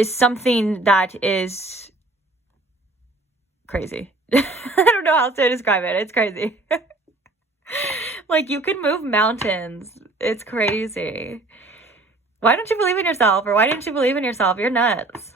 something that is crazy. I don't know how to describe it. It's crazy. Like, you can move mountains. It's crazy. Why don't you believe in yourself? Or why didn't you believe in yourself? You're nuts.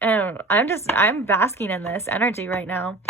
And I'm basking in this energy right now.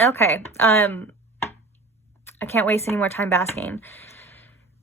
Okay. I can't waste any more time basking.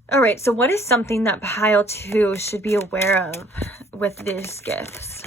All right. So what is something that pile 2 should be aware of with these gifts?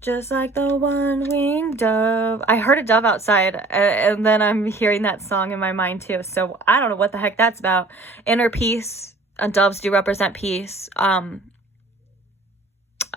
Just like the one-winged dove. I heard a dove outside, and then I'm hearing that song in my mind too. So I don't know what the heck that's about. Inner peace. Doves do represent peace. Wow,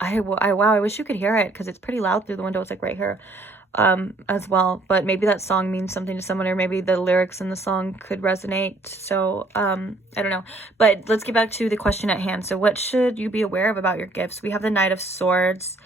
I wish you could hear it, because it's pretty loud through the window. It's like right here. as well. But maybe that song means something to someone, or maybe the lyrics in the song could resonate. So I don't know. But let's get back to the question at hand. So what should you be aware of about your gifts? We have the Knight of Swords.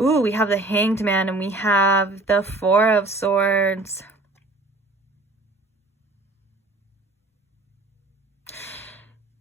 Ooh, we have the Hanged Man, and we have the Four of Swords.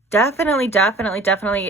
Definitely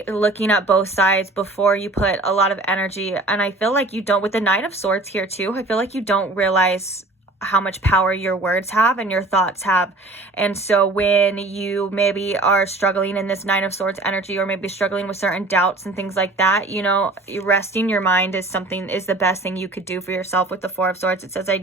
looking at both sides before you put a lot of energy. And I feel like you don't, with the Knight of Swords here too, I feel like you don't realize how much power your words have and your thoughts have. And so when you maybe are struggling in this Nine of Swords energy, or maybe struggling with certain doubts and things like that, you know, resting your mind is the best thing you could do for yourself. With the Four of Swords, it says, I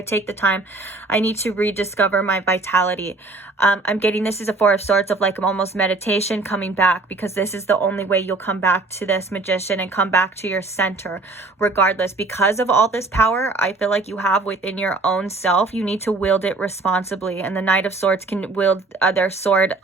take the time, I need to rediscover my vitality. I'm getting this is a Four of Swords of like almost meditation, coming back, because this is the only way you'll come back to this Magician and come back to your center regardless. Because of all this power I feel like you have within your own self, you need to wield it responsibly. And the Knight of Swords can wield their sword.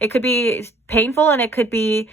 It could be painful and it could be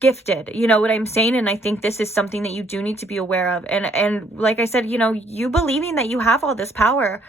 gifted, you know what I'm saying? And I think this is something that you do need to be aware of. And like I said, you know, you believing that you have all this power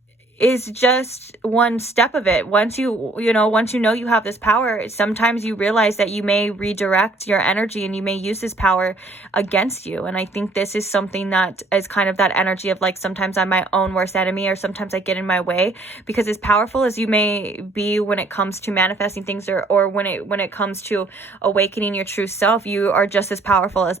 is just one step of it. Once you know you have this power, sometimes you realize that you may redirect your energy and you may use this power against you. And I think this is something that is kind of that energy of like, sometimes I'm my own worst enemy, or sometimes I get in my way. Because as powerful as you may be when it comes to manifesting things, or when it comes to awakening your true self, you are just as powerful as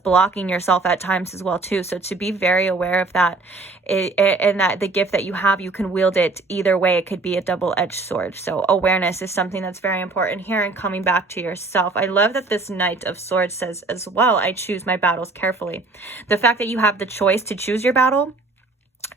blocking yourself at times as well too. So to be very aware of that, and that the gift that you have, you can wield it either way. It could be a double-edged sword. So awareness is something that's very important here, and coming back to yourself. I love that this Knight of Swords says as well, I choose my battles carefully. The fact that you have the choice to choose your battle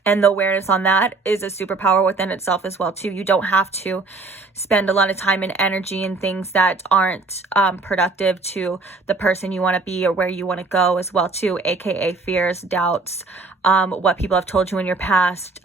and the awareness on that is a superpower within itself as well too. You don't have to spend a lot of time and energy in things that aren't productive to the person you want to be or where you want to go as well too, aka fears, doubts, what people have told you in your past,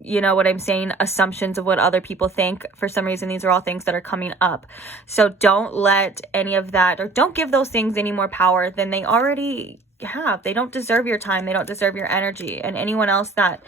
you know what I'm saying, assumptions of what other people think. For some reason, these are all things that are coming up. So don't let any of that, or don't give those things any more power than they already have. They don't deserve your time. They don't deserve your energy. And anyone else that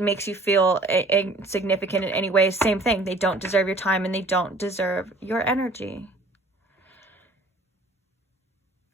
makes you feel insignificant in any way, same thing. They don't deserve your time and they don't deserve your energy.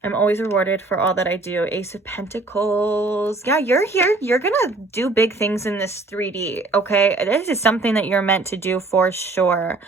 I'm always rewarded for all that I do. Ace of Pentacles. Yeah, you're here. You're gonna do big things in this 3D, okay? This is something that you're meant to do for sure.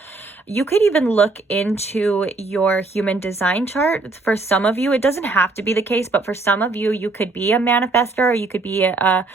You could even look into your human design chart. For some of you, it doesn't have to be the case, but for some of you, you could be a manifestor, or you could be a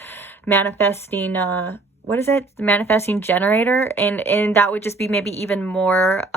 manifesting, what is it? The manifesting generator. And that would just be maybe even more,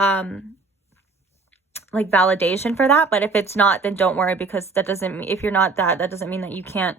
like validation for that. But if it's not, then don't worry, because that doesn't mean, if you're not that doesn't mean that you can't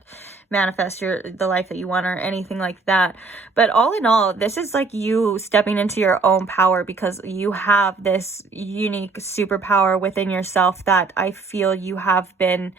manifest the life that you want or anything like that. But all in all, this is like you stepping into your own power, because you have this unique superpower within yourself that I feel you have been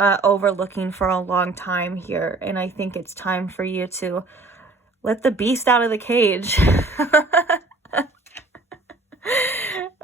overlooking for a long time here. And I think it's time for you to let the beast out of the cage.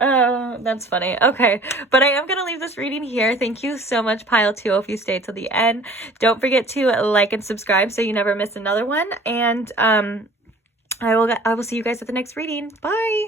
Oh, that's funny. Okay, but I am going to leave this reading here. Thank you so much, Pile 2, if you stayed till the end. Don't forget to like and subscribe so you never miss another one. And I will see you guys at the next reading. Bye.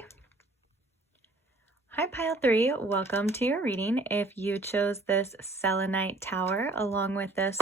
Hi, Pile 3. Welcome to your reading. If you chose this selenite tower along with this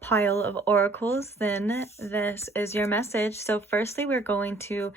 pile of oracles, then this is your message. So firstly, we're going to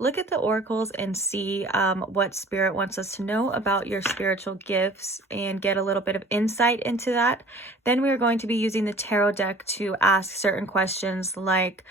look at the oracles and see what Spirit wants us to know about your spiritual gifts and get a little bit of insight into that. Then we're going to be using the tarot deck to ask certain questions like,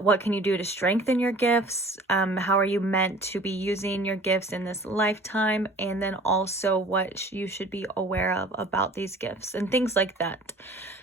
what can you do to strengthen your gifts? How are you meant to be using your gifts in this lifetime? And then also what you should be aware of about these gifts and things like that.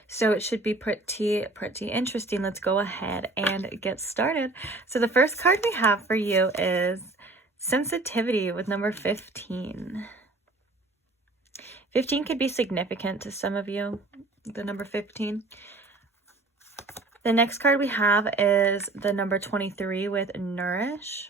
So it should be pretty interesting. Let's go ahead and get started. So the first card we have for you is sensitivity with number 15. 15 could be significant to some of you, the number 15. The next card we have is the number 23 with nourish.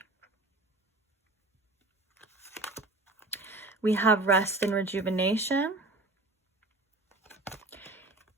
We have rest and rejuvenation.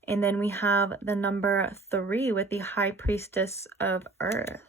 And then we have the number 3 with the High Priestess of Earth.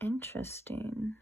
Interesting.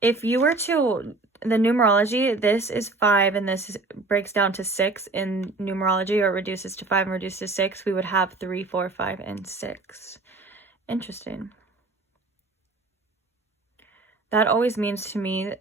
If you were to, the numerology, this is 5 and this breaks down to 6 in numerology, or reduces to 5 and reduces to 6, we would have 3, 4, 5, and 6. Interesting. That always means to me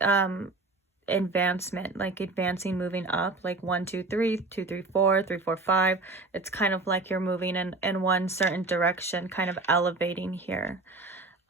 advancement, like advancing, moving up, like 1, 2, 3, 2, 3, 4, 3, 4, 5. It's kind of like you're moving in one certain direction, kind of elevating here.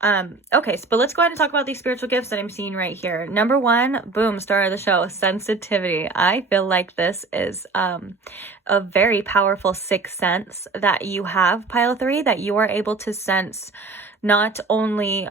Okay, but let's go ahead and talk about these spiritual gifts that I'm seeing right here. Number 1, boom, star of the show, sensitivity. I feel like this is a very powerful sixth sense that you have, pile 3, that you are able to sense not only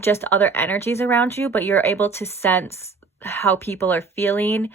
just other energies around you, but you're able to sense how people are feeling.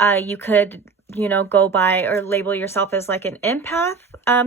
You could, you know, go by or label yourself as like an empath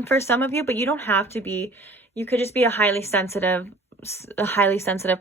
for some of you, but you don't have to be. You could just be a highly sensitive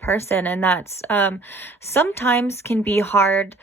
person, and that's sometimes can be hard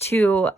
to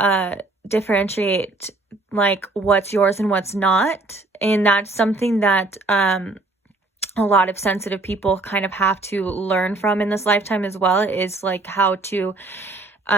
differentiate like what's yours and what's not, and that's something that a lot of sensitive people kind of have to learn from in this lifetime as well, is like how to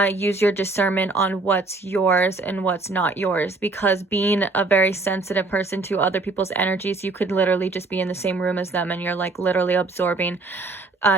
use your discernment on what's yours and what's not yours, because being a very sensitive person to other people's energies, you could literally just be in the same room as them and you're like literally absorbing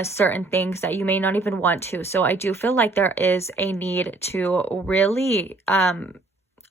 certain things that you may not even want to. So I do feel like there is a need to really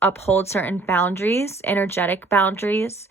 uphold certain boundaries, energetic boundaries,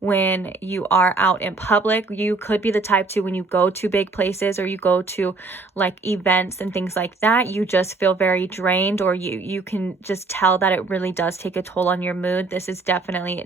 when you are out in public. You could be the type to, when you go to big places or you go to like events and things like that, you just feel very drained, or you can just tell that it really does take a toll on your mood. This is definitely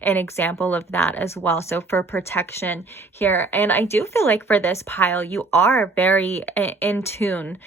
an example of that as well. So for protection here, and I do feel like for this pile, you are very in tune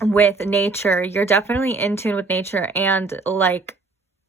with nature. You're definitely in tune with nature and like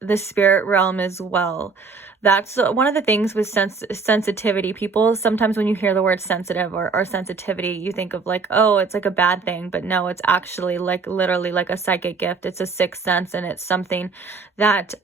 the spirit realm as well. That's one of the things with sensitivity. People, sometimes when you hear the word sensitive or sensitivity, you think of like, oh, it's like a bad thing. But no, it's actually like literally like a psychic gift. It's a sixth sense, and it's something that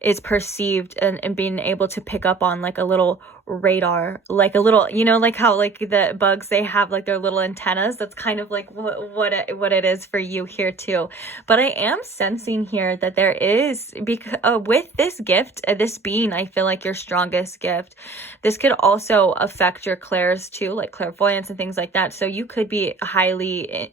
is perceived and being able to pick up on like a little radar, like a little, you know, like how like the bugs, they have like their little antennas. That's kind of like what it is for you here too. But I am sensing here that there is, because with this gift, this being, I feel like your strongest gift, this could also affect your clairs too, like clairvoyance and things like that. So you could be highly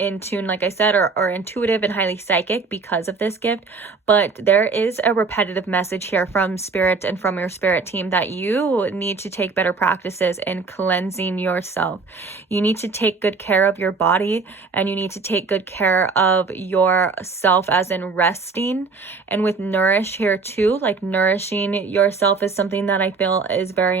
in tune, like I said, or intuitive and highly psychic because of this gift. But there is a repetitive message here from spirit and from your spirit team that you need to take better practices in cleansing yourself. You need to take good care of your body, and you need to take good care of yourself, as in resting. And with nourish here too, like nourishing yourself is something that I feel is very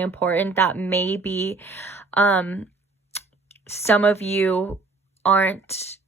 important, that maybe some of you aren't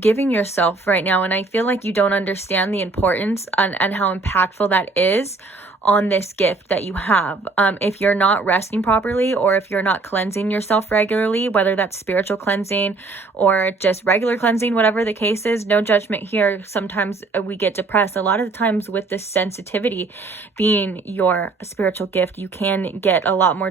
giving yourself right now. And I feel like you don't understand the importance and how impactful that is on this gift that you have. If you're not resting properly, or if you're not cleansing yourself regularly, whether that's spiritual cleansing or just regular cleansing, whatever the case is, no judgment here. Sometimes we get depressed. A lot of the times with this sensitivity being your spiritual gift, you can get a lot more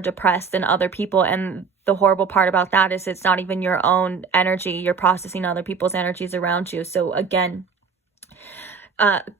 depressed than other people. And the horrible part about that is it's not even your own energy. You're processing other people's energies around you. So again,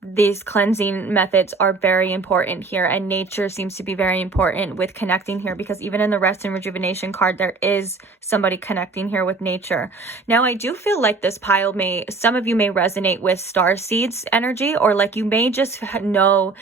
these cleansing methods are very important here, and nature seems to be very important with connecting here, because even in the rest and rejuvenation card, there is somebody connecting here with nature. Now, I do feel like this pile some of you may resonate with star seeds energy, or like you may just know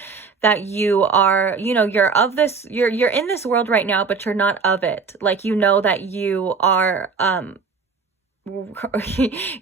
that you are, you know, you're in this world right now, but you're not of it. Like, you know that you are,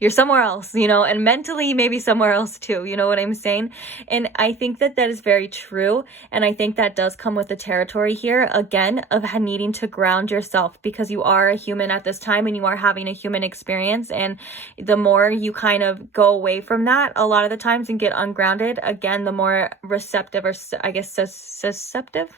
you're somewhere else, you know, and mentally maybe somewhere else too, you know what I'm saying? And I think that is very true, and I think that does come with the territory here, again, of needing to ground yourself, because you are a human at this time and you are having a human experience, and the more you kind of go away from that a lot of the times and get ungrounded, again, the more receptive, or I guess susceptible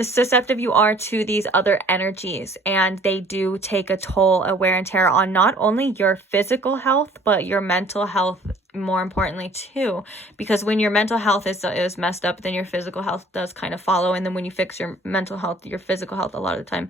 susceptible you are to these other energies, and they do take a toll, a wear and tear on not only your physical health, but your mental health, more importantly too, because when your mental health is messed up, then your physical health does kind of follow, and then when you fix your mental health, your physical health a lot of the time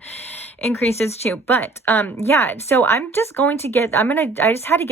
increases too. But yeah, so I just had to get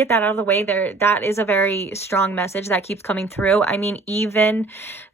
that out of the way there. That is a very strong message that keeps coming through. I mean, even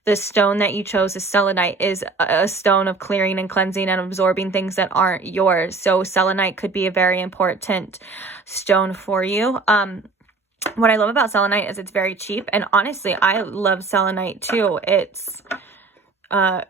the stone that you chose, is selenite, is a stone of clearing and cleansing and absorbing things that aren't yours. So selenite could be a very important stone for you. What I love about selenite is it's very cheap, and honestly, I love selenite too. It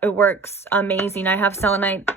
works amazing. I have selenite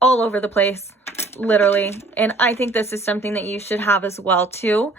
all over the place, literally, and I think this is something that you should have as well too,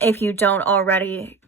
if you don't already,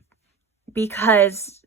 because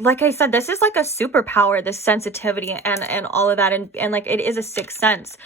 like I said, this is like a superpower, this sensitivity and all of that, and like it is a sixth sense,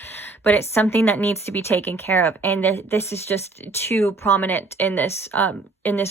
but it's something that needs to be taken care of, and this is just too prominent in this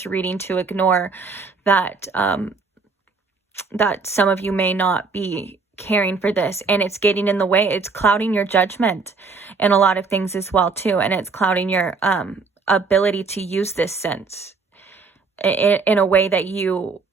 reading to ignore that that some of you may not be caring for this, and it's getting in the way. It's clouding your judgment in a lot of things as well too, and it's clouding your ability to use this sense in a way that you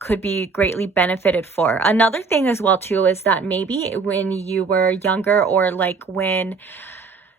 could be greatly benefited for. Another thing as well too is that maybe when you were younger, or like when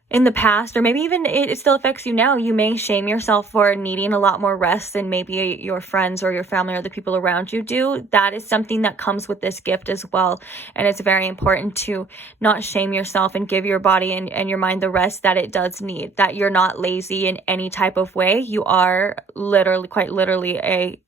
in the past, or maybe even it still affects you now, you may shame yourself for needing a lot more rest than maybe your friends or your family or the people around you do. That is something that comes with this gift as well, and it's very important to not shame yourself and give your body and your mind the rest that it does need, that you're not lazy in any type of way. You are literally, quite literally a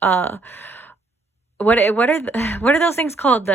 what are those things called?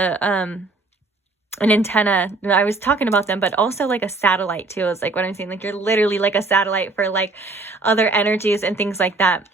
An antenna. I was talking about them, but also like a satellite too, is like what I'm saying. Like you're literally like a satellite for like other energies and things like that.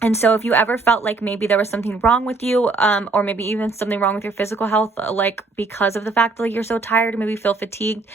And so if you ever felt like maybe there was something wrong with you, or maybe even something wrong with your physical health, like because of the fact that you're so tired, maybe you feel fatigued,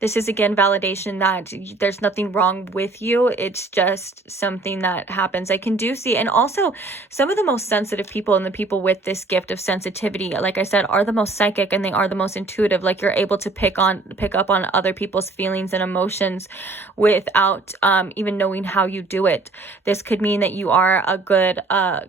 this is again validation that there's nothing wrong with you. It's just something that happens. I can do see, and also some of the most sensitive people and the people with this gift of sensitivity, like I said, are the most psychic, and they are the most intuitive. Like you're able to pick up on other people's feelings and emotions without even knowing how you do it. This could mean that you are a good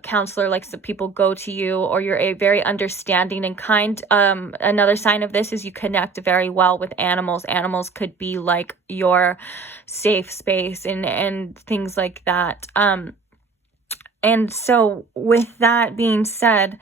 counselor, like some people go to you, or you're a very understanding and kind. Another sign of this is you connect very well with animals. Animals could be like your safe space and things like that. And so with that being said,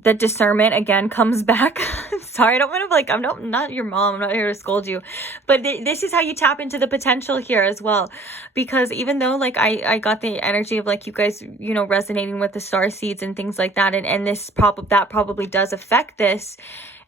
the discernment again comes back. Sorry, I don't want to like, I'm not your mom. I'm not here to scold you, but this is how you tap into the potential here as well. Because even though like I got the energy of like you guys, you know, resonating with the star seeds and things like that. And this probably does affect this.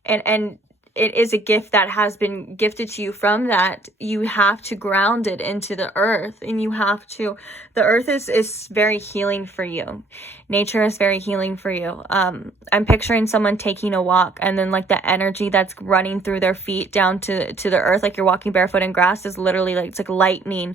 And it is a gift that has been gifted to you from that. You have to ground it into the earth, and the earth is very healing for you. Nature is very healing for you. I'm picturing someone taking a walk, and then like the energy that's running through their feet down to the earth, like you're walking barefoot in grass, is literally like, it's like lightning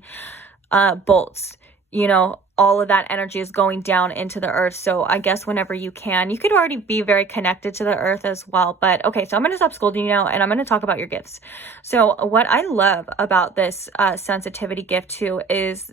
bolts, you know, all of that energy is going down into the earth. So I guess whenever you could already be very connected to the earth as well. But okay, so I'm going to stop scolding you now, and I'm going to talk about your gifts. So what I love about this sensitivity gift too is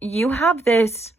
you have this,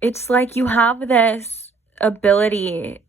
it's like you have this ability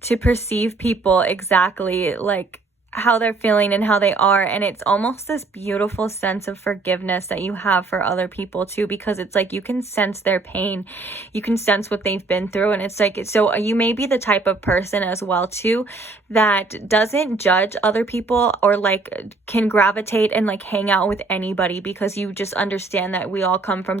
to perceive people exactly like how they're feeling and how they are, and it's almost this beautiful sense of forgiveness that you have for other people too, because it's like you can sense their pain, you can sense what they've been through, and it's like, so you may be the type of person as well too that doesn't judge other people, or like can gravitate and like hang out with anybody, because you just understand that we all come from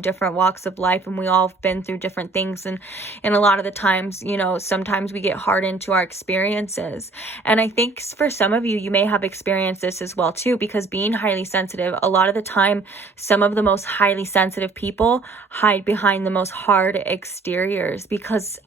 different walks of life, and we all have been through different things, and a lot of the times, you know, sometimes we get hardened to our experiences. And I think for some of you may have experienced this as well too, because being highly sensitive, a lot of the time, some of the most highly sensitive people hide behind the most hard exteriors, because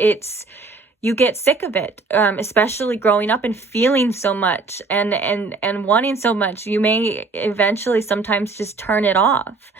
it's you get sick of it, especially growing up and feeling so much and wanting so much. You may eventually sometimes just turn it off.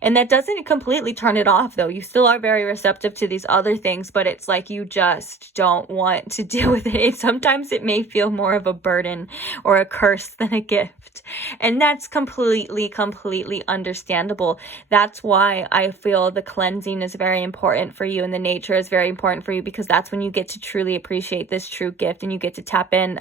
And that doesn't completely turn it off, though. You still are very receptive to these other things, but it's like you just don't want to deal with it. Sometimes it may feel more of a burden or a curse than a gift. And that's completely understandable. That's why I feel the cleansing is very important for you and the nature is very important for you, because that's when you get to truly appreciate this true gift and you get to tap in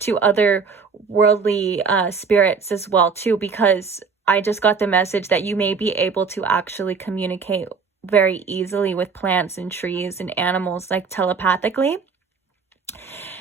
to other worldly spirits as well, too, because I just got the message that you may be able to actually communicate very easily with plants and trees and animals, like telepathically.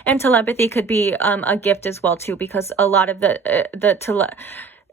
And telepathy could be a gift as well, too, because a lot of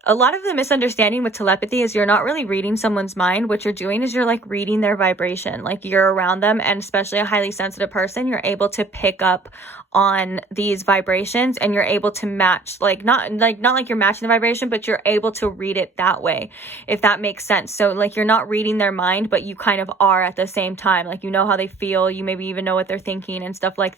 a lot of the misunderstanding with telepathy is you're not really reading someone's mind. What you're doing is you're like reading their vibration, like you're around them, and especially a highly sensitive person, you're able to pick up on these vibrations and you're able to match, not like you're matching the vibration, but you're able to read it that way, if that makes sense. So like you're not reading their mind, but you kind of are at the same time. Like you know how they feel, you maybe even know what they're thinking and stuff like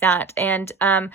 that. And I'm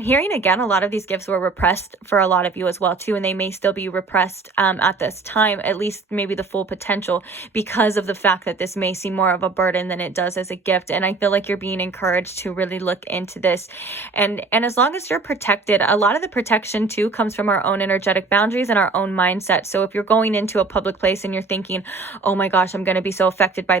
hearing again, a lot of these gifts were repressed for a lot of you as well, too, and they may still be repressed at this time, at least maybe the full potential, because of the fact that this may seem more of a burden than it does as a gift. And I feel like you're being encouraged to really look into this. And as long as you're protected, a lot of the protection too comes from our own energetic boundaries and our own mindset. So if you're going into a public place and you're thinking, oh my gosh, I'm going to be so affected by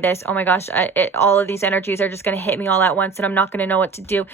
this, oh my gosh, all of these energies are just going to hit me all at once and I'm not going to know what to do,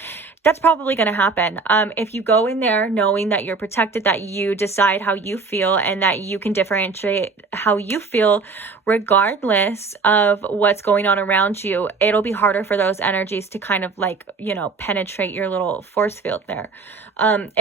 that's probably going to happen. If you go in there knowing that you're protected, that you decide how you feel and that you can differentiate how you feel regardless of what's going on around you, it'll be harder for those energies to kind of like, penetrate your little force field there. And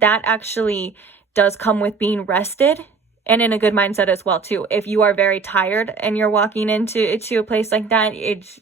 that actually does come with being rested and in a good mindset as well, too. If you are very tired and you're walking into a place like that, it's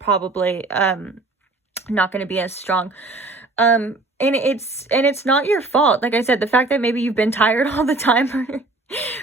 probably not going to be as strong. And it's not your fault. Like I said, the fact that maybe you've been tired all the time or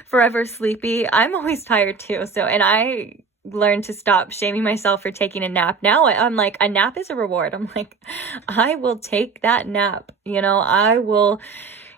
forever sleepy. I'm always tired too. So, and I learned to stop shaming myself for taking a nap. Now I'm like, a nap is a reward. I'm like, I will take that nap. I will,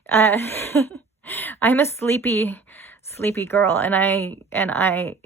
I'm a sleepy girl, and I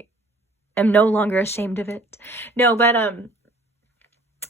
am no longer ashamed of it. No, but,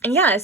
yeah,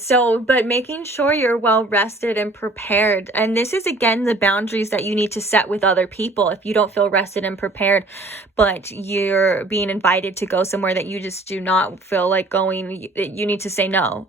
but making sure you're well rested and prepared. And this is, again, the boundaries that you need to set with other people. If you don't feel rested and prepared, but you're being invited to go somewhere that you just do not feel like going, you need to say no,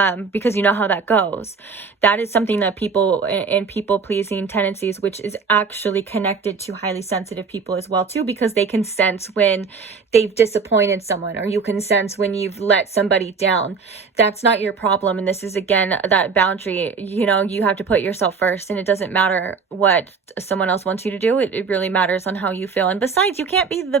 because you know how that goes. That is something that people and people-pleasing tendencies, which is actually connected to highly sensitive people as well, too, because they can sense when they've disappointed someone, or you can sense when you've let somebody down. That's not your problem. And this is, again, that boundary. You have to put yourself first, and it doesn't matter what someone else wants you to do. It really matters on how you feel. And besides, you can't be the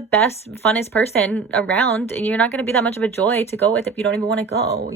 best, funnest person around, and you're not going to be that much of a joy to go with if you don't even want to go,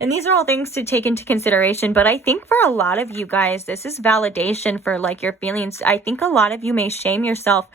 And these are all things to take into consideration. But I think for a lot of you guys, this is validation for like your feelings. I think a lot of you may shame yourself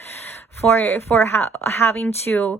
for having to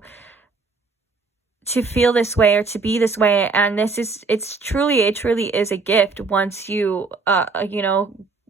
feel this way or to be this way. And it truly is a gift once you,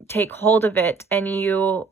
take hold of it and you,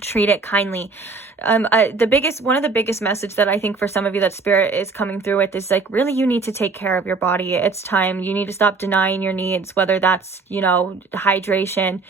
treat it kindly. One of the biggest message that I think for some of you that Spirit is coming through with is like, really, you need to take care of your body. It's time. You need to stop denying your needs, whether that's, hydration,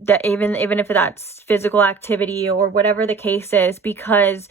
that even if that's physical activity or whatever the case is, because,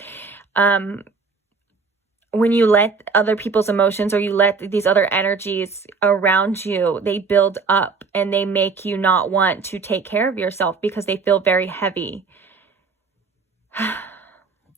when you let other people's emotions, or you let these other energies around you, they build up and they make you not want to take care of yourself because they feel very heavy.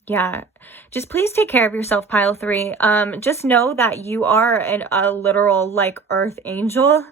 Yeah, just please take care of yourself, pile 3. Just know that you are a literal like earth angel,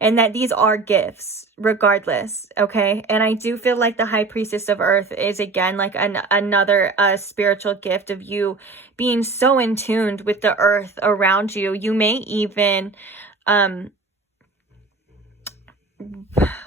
and that these are gifts regardless. Okay. And I do feel like the high priestess of earth is, again, like another spiritual gift of you being so in tuned with the earth around you. You may even, what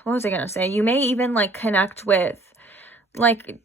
was I going to say? You may even like connect with like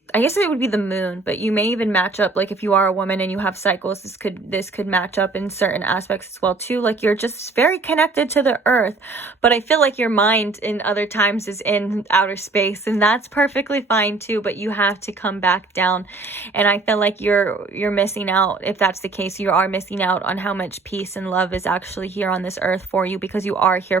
I guess it would be the moon, but you may even match up, like if you are a woman and you have cycles, this could match up in certain aspects as well too. Like you're just very connected to the earth, but I feel like your mind in other times is in outer space, and that's perfectly fine too, but you have to come back down. And I feel like you're missing out. If that's the case, you are missing out on how much peace and love is actually here on this earth for you, because you are here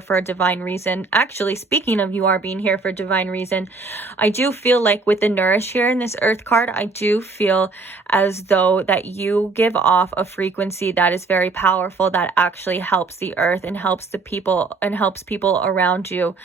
for a divine reason. Actually, speaking of you are being here for a divine reason, I do feel like with the nourish here in this earth card, I do feel as though that you give off a frequency that is very powerful, that actually helps the earth and helps the people and helps people around you,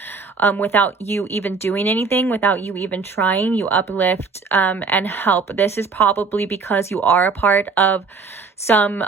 without you even doing anything, without you even trying. You uplift and help. This is probably because you are a part of some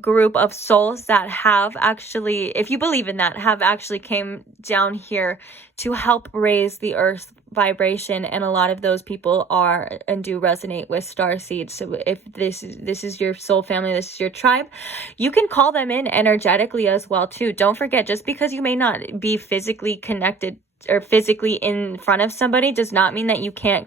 group of souls that have actually, if you believe in that, have actually came down here to help raise the earth's vibration, and a lot of those people are and do resonate with star seeds. So if this is your soul family, this is your tribe, you can call them in energetically as well too. Don't forget, just because you may not be physically connected or physically in front of somebody does not mean that you can't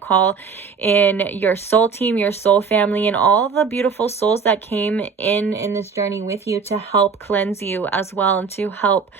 call in your soul team, your soul family, and all the beautiful souls that came in this journey with you to help cleanse you as well, and to help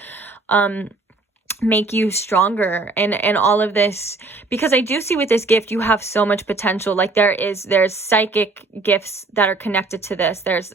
make you stronger and all of this. Because I do see with this gift you have so much potential. Like there's psychic gifts that are connected to this. There's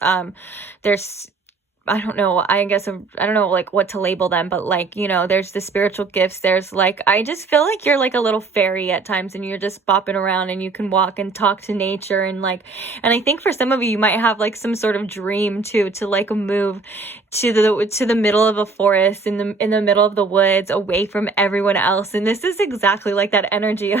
I don't know, I guess, I don't know like what to label them, but like, you know, there's the spiritual gifts. There's like, I just feel like you're like a little fairy at times, and you're just bopping around and you can walk and talk to nature, and like, and I think for some of you, you might have like some sort of dream too, to like move to the middle of a forest, in the middle of the woods, away from everyone else. And this is exactly like that energy of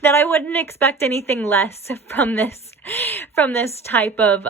that I wouldn't expect anything less from this type of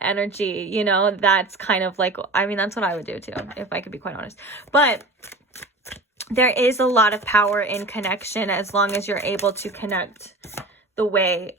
energy, you know. That's kind of like, I mean, that's what I would do too, if I could be quite honest. But there is a lot of power in connection, as long as you're able to connect the way.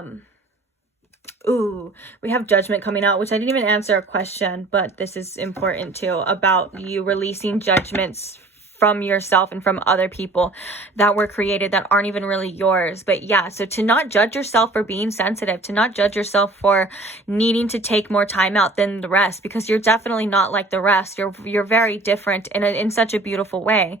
Ooh, we have judgment coming out, which I didn't even answer a question, but this is important too, about you releasing judgments from yourself and from other people that were created that aren't even really yours. But yeah, so to not judge yourself for being sensitive, to not judge yourself for needing to take more time out than the rest, because you're definitely not like the rest. You're very different in such a beautiful way.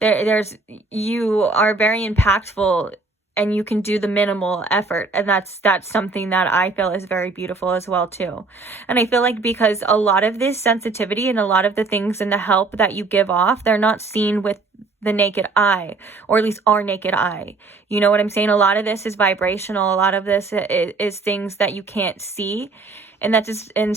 You are very impactful, and you can do the minimal effort, and that's something that I feel is very beautiful as well too. And I feel like because a lot of this sensitivity and a lot of the things and the help that you give off, they're not seen with the naked eye, or at least our naked eye. You know what I'm saying? A lot of this is vibrational. A lot of this is things that you can't see. And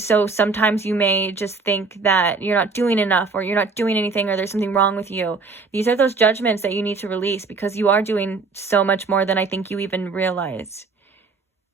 so sometimes you may just think that you're not doing enough, or you're not doing anything, or there's something wrong with you. These are those judgments that you need to release, because you are doing so much more than I think you even realize.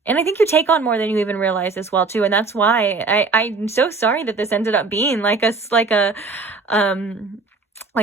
And I think you take on more than you even realize as well too. And that's why I'm so sorry that this ended up being like I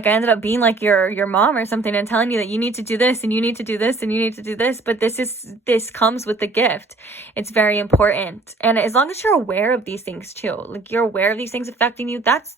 ended up being like your mom or something, and telling you that you need to do this, and you need to do this, and you need to do this. But this comes with the gift. It's very important. And as long as you're aware of these things too, like you're aware of these things affecting you, that's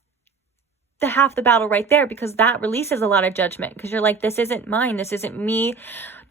the half the battle right there, because that releases a lot of judgment, because you're like, this isn't mine, this isn't me,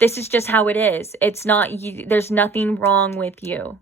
this is just how it is. It's not you. There's nothing wrong with you.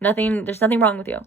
There's nothing wrong with you.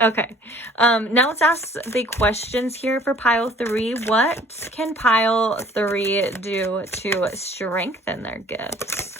Okay, now let's ask the questions here for pile 3. What can pile 3 do to strengthen their gifts?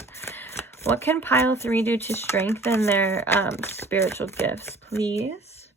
What can pile 3 do to strengthen their spiritual gifts, please?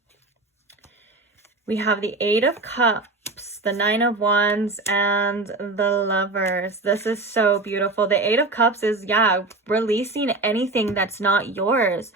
We have the 8 of Cups, the 9 of Wands, and the Lovers. This is so beautiful. The 8 of Cups is, yeah, releasing anything that's not yours,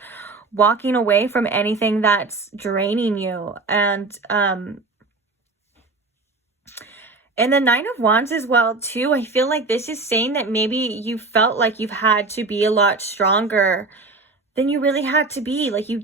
walking away from anything that's draining you. And the 9 of Wands as well too, I feel like this is saying that maybe you felt like you've had to be a lot stronger than you really had to be. Like you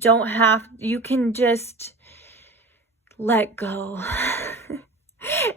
can just let go.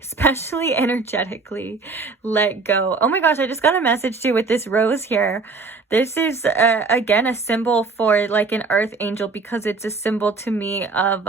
Especially energetically, let go. Oh my gosh, I just got a message too with this rose here. This is again a symbol for like an earth angel, because it's a symbol to me of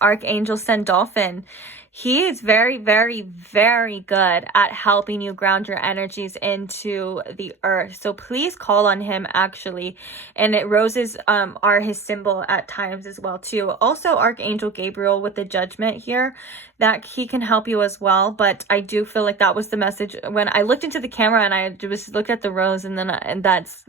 Archangel Sandalphon. He is very, very, very good at helping you ground your energies into the earth. So please call on him, actually. And roses are his symbol at times as well, too. Also, Archangel Gabriel with the Judgment here, that he can help you as well. But I do feel like that was the message when I looked into the camera, and I just looked at the rose, and then and that's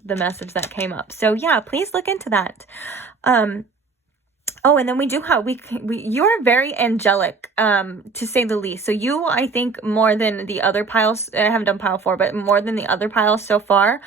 the message that came up. So yeah, please look into that. Oh, and then we do have, you're very angelic, to say the least. So you, I think, more than the other piles, I haven't done pile 4, but more than the other piles so far,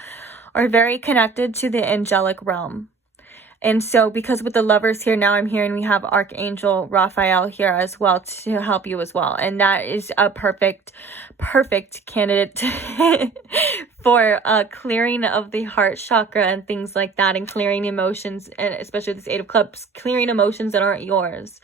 are very connected to the angelic realm. And so because with the Lovers here, now I'm hearing we have Archangel Raphael here as well to help you as well. And that is a perfect candidate for clearing of the heart chakra and things like that, and clearing emotions, and especially this 8 of Cups, clearing emotions that aren't yours.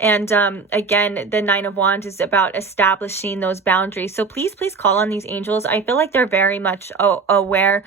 And again, the 9 of Wands is about establishing those boundaries. So please call on these angels. I feel like they're very much aware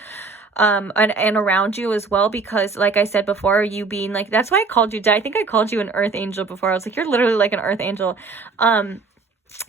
and around you as well, because like I said before, you being like, that's why I called you, I think I called you an earth angel before. I was like, you're literally like an earth angel.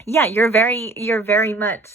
Yeah, you're very much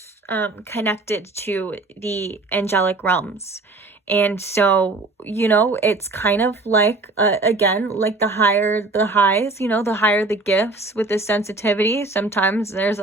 connected to the angelic realms. And so, you know, it's kind of like, again, like the higher the highs, you know, the higher the gifts with the sensitivity. Sometimes there's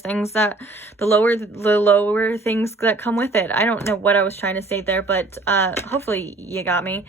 things that, the lower things that come with it. I don't know what I was trying to say there, but hopefully you got me.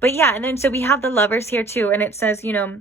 But yeah, and then so we have the Lovers here too, and it says, you know,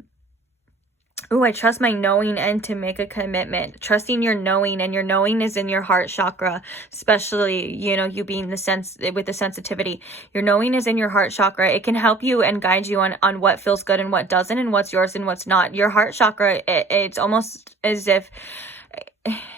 ooh, I trust my knowing and to make a commitment. Trusting your knowing, and your knowing is in your heart chakra, especially, you know, you being with the sensitivity. Your knowing is in your heart chakra. It can help you and guide you on what feels good and what doesn't, and what's yours and what's not. Your heart chakra, it's almost as if,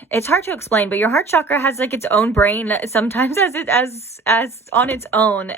it's hard to explain, but your heart chakra has like its own brain sometimes as on its own.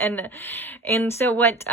And so what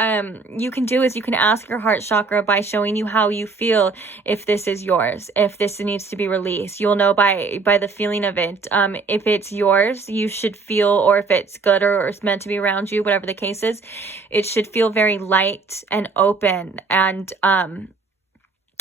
you can do is you can ask your heart chakra by showing you how you feel, if this is yours, if this needs to be released. You'll know by the feeling of it. If it's yours, you should feel, or if it's good or it's meant to be around you, whatever the case is, it should feel very light and open, and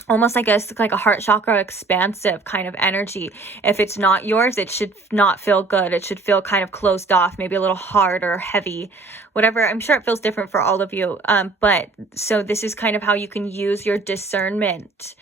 almost like a heart chakra expansive kind of energy. If it's not yours, it should not feel good. It should feel kind of closed off, maybe a little hard or heavy, whatever. I'm sure it feels different for all of you. But so this is kind of how you can use your discernment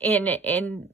and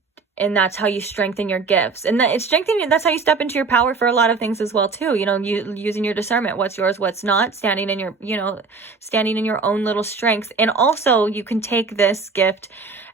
that's how you strengthen your gifts. And that's how you step into your power for a lot of things as well too. You know, using your discernment, what's yours, what's not, standing in your own little strengths. And also you can take this gift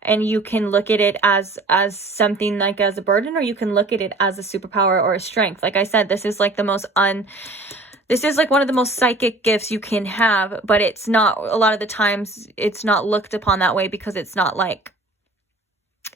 and you can look at it as something like as a burden, or you can look at it as a superpower or a strength. Like I said, this is like this is like one of the most psychic gifts you can have, but it's not, a lot of the times it's not looked upon that way, because it's not like,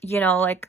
you know, like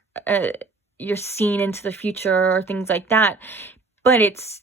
you're seeing into the future or things like that. But it's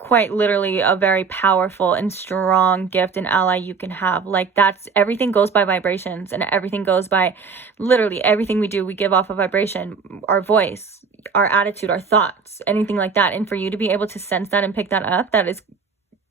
quite literally a very powerful and strong gift and ally you can have. Like everything goes by vibrations, and everything goes by, literally everything we do, we give off a vibration, our voice, our attitude, our thoughts, anything like that. And for you to be able to sense that and pick that up, that is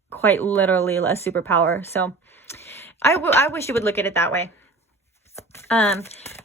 quite literally a superpower. So I wish you would look at it that way.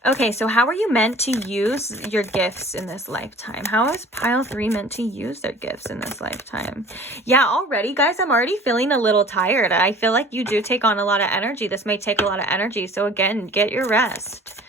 Okay, so how are you meant to use your gifts in this lifetime? How is pile 3 meant to use their gifts in this lifetime? Yeah, already, guys, I'm already feeling a little tired. I feel like you do take on a lot of energy. This may take a lot of energy. So again, get your rest.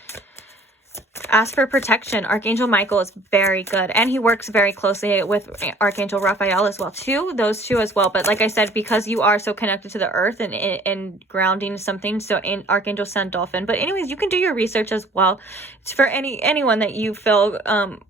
Ask for protection. Archangel Michael is very good, and he works very closely with Archangel Raphael as well too. Those two as well. But like I said, because you are so connected to the earth and grounding something, so in Archangel Sandalphon. But anyways, you can do your research as well. It's for anyone that you feel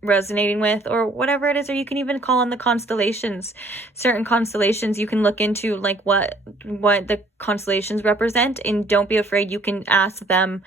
resonating with, or whatever it is. Or you can even call on the constellations. Certain constellations you can look into, like what the constellations represent, and don't be afraid. You can ask them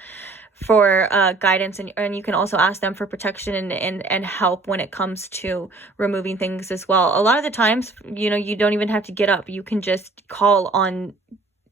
for guidance, and you can also ask them for protection and help when it comes to removing things as well. A lot of the times, you know, you don't even have to get up. You can just call on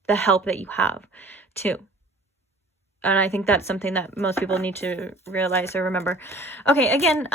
the help that you have too. And I think that's something that most people need to realize or remember. Okay, again,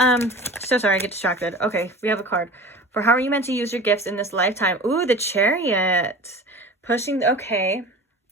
so sorry, I get distracted. Okay, we have a card for how are you meant to use your gifts in this lifetime. Ooh, the Chariot. Pushing, okay.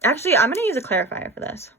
Actually, I'm going to use a clarifier for this.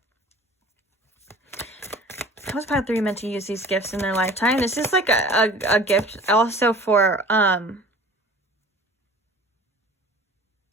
How is pile 3 meant to use these gifts in their lifetime? This is like a gift also for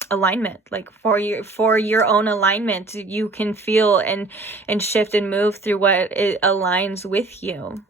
alignment, like for your own alignment. You can feel and shift and move through what it aligns with you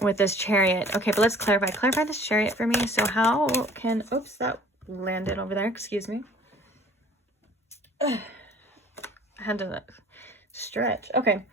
with this Chariot. Okay, but let's clarify this Chariot for me. So how can, oops, that landed over there, excuse me. I had to stretch. Okay,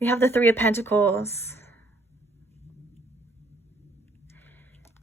we have the 3 of Pentacles.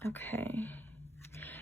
Okay,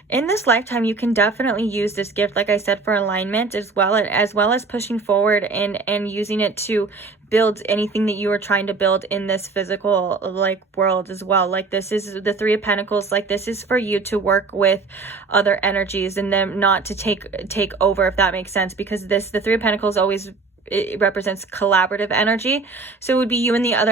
in this lifetime, you can definitely use this gift, like I said, for alignment as well as pushing forward and using it to build anything that you are trying to build in this physical like world as well. Like this is the 3 of Pentacles. Like this is for you to work with other energies and them not to take over, if that makes sense, because the 3 of Pentacles always, it represents collaborative energy. So it would be you and the other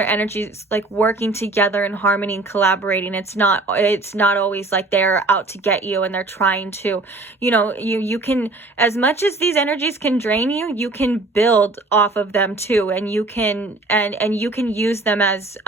energies like working together in harmony and collaborating. It's not always like they're out to get you and they're trying to, you know, you can, as much as these energies can drain you, you can build off of them too. And you can, and you can use them as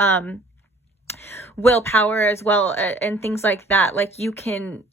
willpower as well, and things like that. Like you can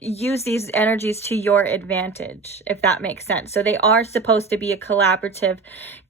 use these energies to your advantage, if that makes sense. So they are supposed to be a collaborative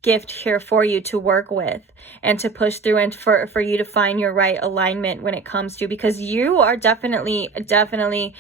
gift here for you to work with and to push through, and for you to find your right alignment when it comes to, because you are definitely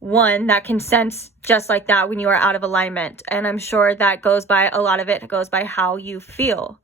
one that can sense just like that when you are out of alignment. And I'm sure that goes by, a lot of it goes by how you feel.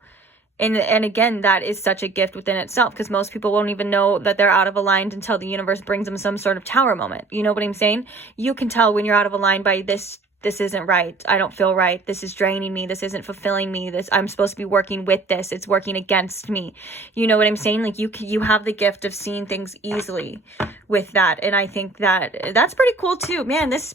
And again, that is such a gift within itself, because most people won't even know that they're out of aligned until the universe brings them some sort of tower moment. You know what I'm saying? You can tell when you're out of aligned by this isn't right. I don't feel right. This is draining me. This isn't fulfilling me. This, I'm supposed to be working with this. It's working against me. You know what I'm saying? Like you have the gift of seeing things easily with that. And I think that's pretty cool too. Man,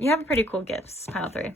you have a pretty cool gifts, pile 3.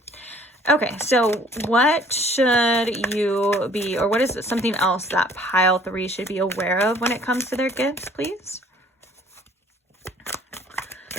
Okay, so what should you be, or what is something else that pile 3 should be aware of when it comes to their gifts, please?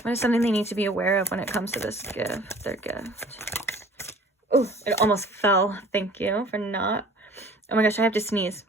What is something they need to be aware of when it comes to this gift, their gift? Oh, it almost fell. Thank you for not. Oh my gosh, I have to sneeze.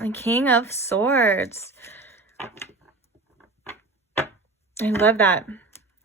The King of Swords. I love that.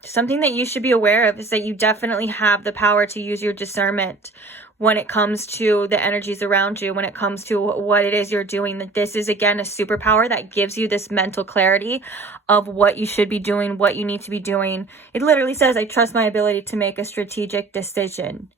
Something that you should be aware of is that you definitely have the power to use your discernment when it comes to the energies around you, when it comes to what it is you're doing. That this is, again, a superpower that gives you this mental clarity of what you should be doing, what you need to be doing. It literally says, I trust my ability to make a strategic decision.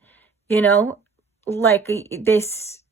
You know, like this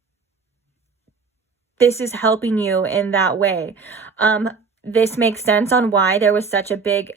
is helping you in that way. This makes sense on why there was such a big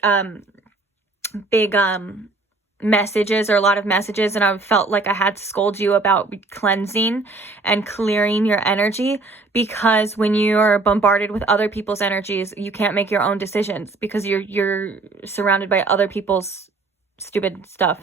messages, or a lot of messages, and I felt like I had to scold you about cleansing and clearing your energy, because when you're bombarded with other people's energies, you can't make your own decisions because you're surrounded by other people's stupid stuff.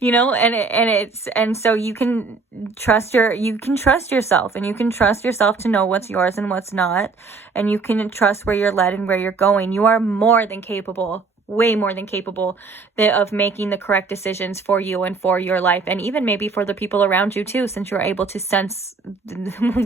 You know, and so you can trust yourself, and you can trust yourself to know what's yours and what's not, and you can trust where you're led and where you're going. You are more than capable, way more than capable of making the correct decisions for you and for your life, and even maybe for the people around you too, since you're able to sense,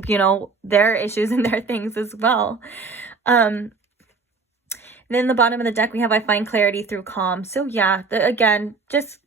you know, their issues and their things as well. Then the bottom of the deck, we have I find clarity through calm. So yeah, again, just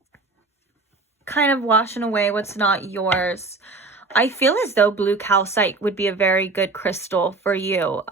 kind of washing away what's not yours. I feel as though blue calcite would be a very good crystal for you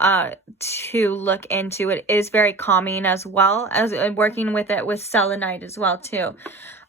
to look into. It is very calming, as well as working with it with selenite as well too.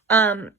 Blue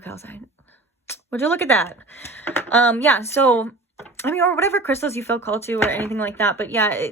calcite. Would you look at that? Yeah, so I mean, or whatever crystals you feel called to, or anything like that. But yeah,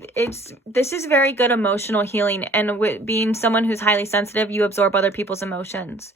this is very good emotional healing. And with being someone who's highly sensitive, you absorb other people's emotions,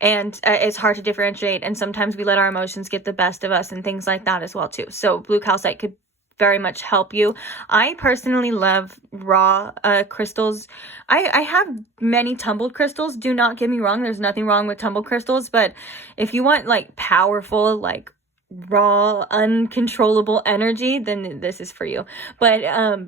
and it's hard to differentiate. And sometimes we let our emotions get the best of us and things like that as well too. So blue calcite could very much help you. I personally love raw crystals. I have many tumbled crystals. Do not get me wrong. There's nothing wrong with tumbled crystals. But if you want like powerful, like raw, uncontrollable energy, then this is for you. But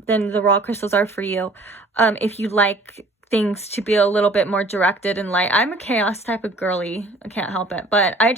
then the raw crystals are for you. If you like things to be a little bit more directed and light. I'm a chaos type of girly. I can't help it. But I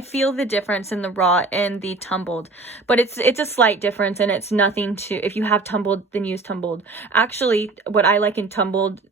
feel the difference in the raw and the tumbled. But it's a slight difference, and it's nothing to, if you have tumbled, then use tumbled. Actually, what I like in tumbled,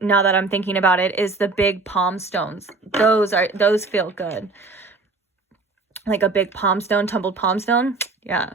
now that I'm thinking about it, is the big palm stones. Those feel good. Like a big palm stone, tumbled palm stone. Yeah.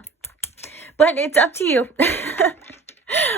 But it's up to you.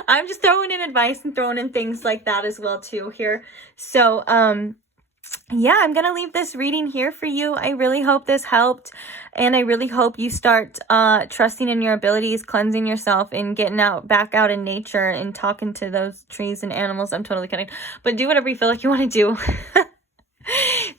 I'm just throwing in advice and throwing in things like that as well too here. So, yeah, I'm going to leave this reading here for you. I really hope this helped. And I really hope you start trusting in your abilities, cleansing yourself, and getting back out in nature and talking to those trees and animals. I'm totally kidding. But do whatever you feel like you want to do.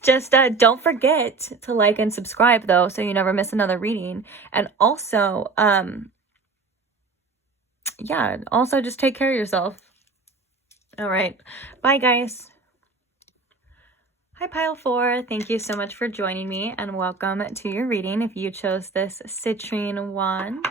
Just don't forget to like and subscribe, though, so you never miss another reading. And also, yeah, also just take care of yourself. All right. Bye, guys. Hi, Pile 4. Thank you so much for joining me, and welcome to your reading. If you chose this citrine wand,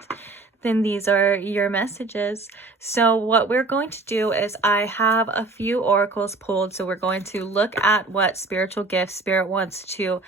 then these are your messages. So what we're going to do is, I have a few oracles pulled. So we're going to look at what spiritual gifts Spirit wants to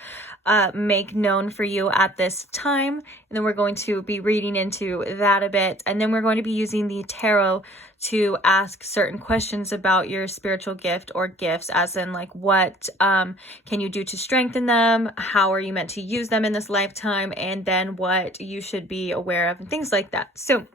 make known for you at this time. And then we're going to be reading into that a bit. And then we're going to be using the tarot to ask certain questions about your spiritual gift or gifts, as in like, what can you do to strengthen them? How are you meant to use them in this lifetime? And then what you should be aware of and things like that. So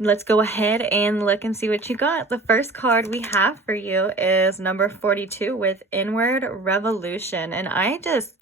let's go ahead and look and see what you got. The first card we have for you is number 42 with Inward Revolution. And I just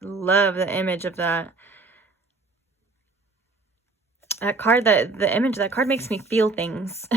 love the image of that. That card, the image of that card makes me feel things.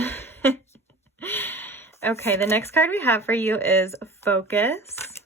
Okay, the next card we have for you is Focus.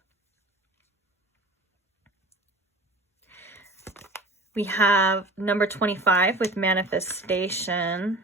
We have number 25 with Manifestation.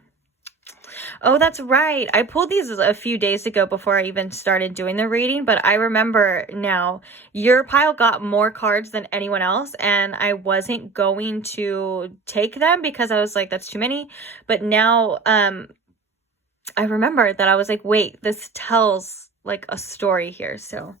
Oh, that's right. I pulled these a few days ago before I even started doing the reading, but I remember now your pile got more cards than anyone else, and I wasn't going to take them because I was like, that's too many. But now I remember that I was like, wait, this tells like a story here. So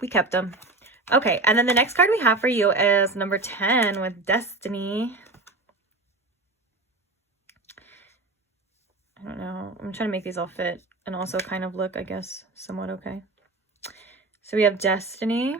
we kept them. Okay, and then the next card we have for you is number 10 with Destiny. I don't know. I'm trying to make these all fit and also kind of look, I guess, somewhat okay. So we have Destiny.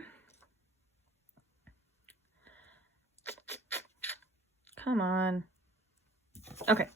Come on. Okay.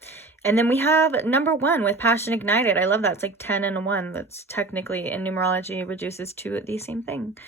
And then we have number 1 with Passion Ignited. I love that. It's like 10 and 1. That's technically in numerology reduces to the same thing.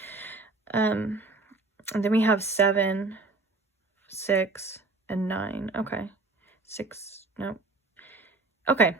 And then we have 7, 6, and 9. Okay. 6. No. Okay.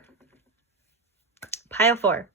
Pile 4.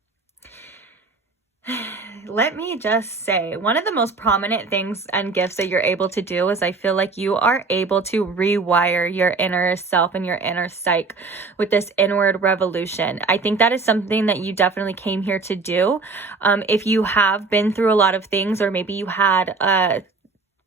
Let me just say, one of the most prominent things and gifts that you're able to do is, I feel like you are able to rewire your inner self and your inner psyche with this inward revolution. I think that is something that you definitely came here to do. If you have been through a lot of things, or maybe you had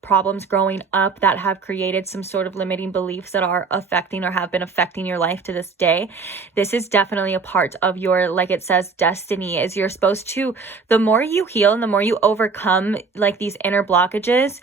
problems growing up that have created some sort of limiting beliefs that are affecting or have been affecting your life to this day, this is definitely a part of your, like it says, destiny. Is you're supposed to, the more you heal and the more you overcome like these inner blockages,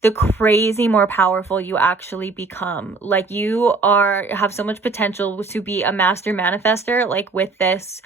the crazy more powerful you actually become. Like you have so much potential to be a master manifester, like with this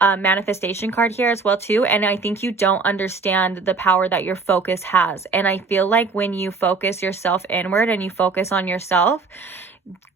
manifestation card here as well too. And I think you don't understand the power that your focus has. And I feel like when you focus yourself inward and you focus on yourself,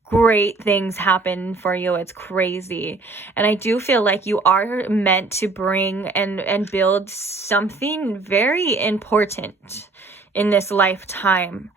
great things happen for you. It's crazy. And I do feel like you are meant to bring and build something very important in this lifetime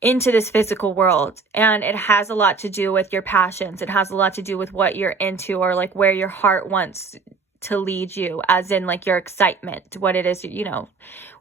into this physical world. And it has a lot to do with your passions. It has a lot to do with what you're into, or like where your heart wants to lead you, as in like your excitement, what it is, you know,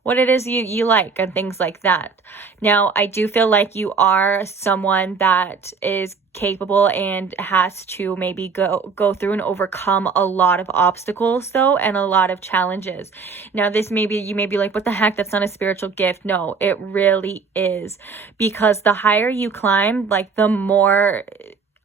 what it is you like and things like that. Now, I do feel like you are someone that is capable and has to maybe go through and overcome a lot of obstacles though, and a lot of challenges. Now, this may be, you may be like, what the heck, that's not a spiritual gift. No, it really is, because the higher you climb, like the more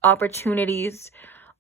opportunities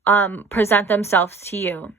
present themselves to you.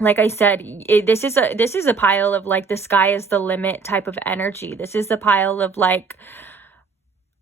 Like I said, this is a pile of like the sky is the limit type of energy. This is the pile of like,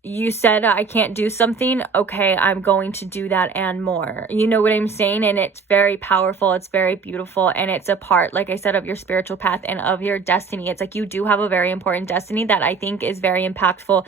you said I can't do something, okay, I'm going to do that and more. You know what I'm saying? And it's very powerful, it's very beautiful, and it's a part, like I said, of your spiritual path and of your destiny. It's like you do have a very important destiny that I think is very impactful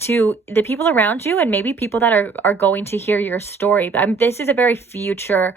to the people around you and maybe people that are going to hear your story. But this is a very future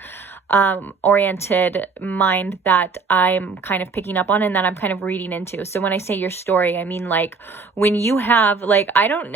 oriented mind that I'm kind of picking up on and that I'm kind of reading into. So when I say your story, I mean like when you have like, I don't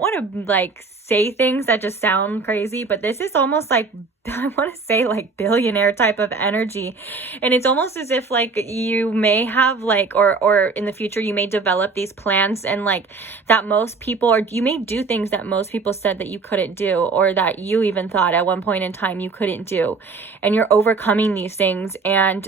want to like say things that just sound crazy, but this is almost like, I want to say like billionaire type of energy. And it's almost as if like you may have like, or in the future, you may develop these plans and like that most people, or you may do things that most people said that you couldn't do, or that you even thought at one point in time you couldn't do. And you're overcoming these things. And,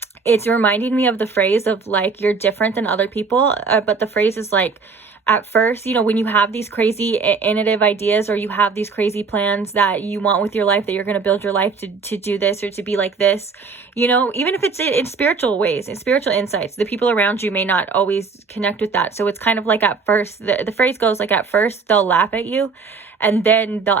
it's reminding me of the phrase of like, you're different than other people. But the phrase is like, at first, you know, when you have these crazy innovative ideas or you have these crazy plans that you want with your life, that you're going to build your life to do this or to be like this, you know, even if it's in spiritual ways, in spiritual insights, the people around you may not always connect with that. So it's kind of like at first, the phrase goes like at first they'll laugh at you and then they'll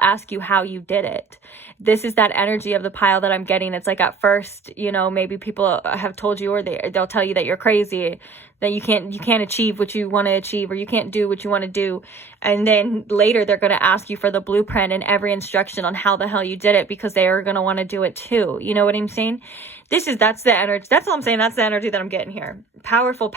ask you how you did it. This is that energy of the pile that I'm getting. It's like at first, you know, maybe people have told you, or they'll tell you that you're crazy, that you can't achieve what you want to achieve, or you can't do what you want to do. And then later they're going to ask you for the blueprint and every instruction on how the hell you did it, because they are going to want to do it too. You know what I'm saying? That's the energy. That's all I'm saying. That's the energy that I'm getting here. Powerful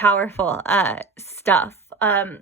stuff.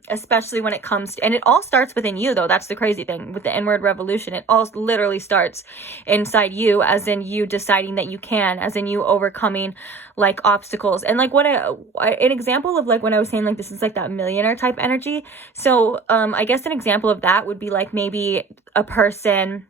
Especially when it comes to, and it all starts within you though. That's the crazy thing with the inward revolution. It all literally starts inside you, as in you deciding that you can, as in you overcoming like obstacles. And like an example of like when I was saying like this is like that millionaire type energy. So I guess an example of that would be like maybe a person,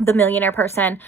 the millionaire person,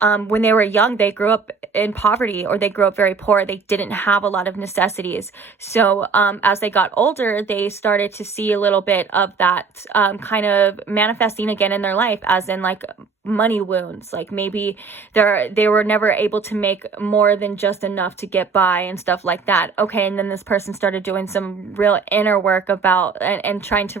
when they were young, they grew up in poverty, or they grew up very poor. They didn't have a lot of necessities. So as they got older, they started to see a little bit of that kind of manifesting again in their life, as in like money wounds. Like maybe they were never able to make more than just enough to get by and stuff like that. Okay, and then this person started doing some real inner work about and trying to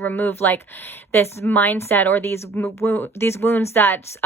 remove like this mindset or these wounds that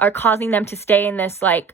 are causing them to stay in this like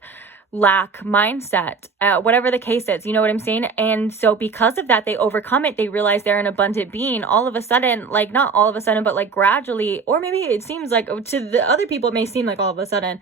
lack mindset, whatever the case is, you know what I'm saying? And so because of that, they overcome it. They realize they're an abundant being. All of a sudden, like not all of a sudden, but like gradually, or maybe it seems like to the other people, it may seem like all of a sudden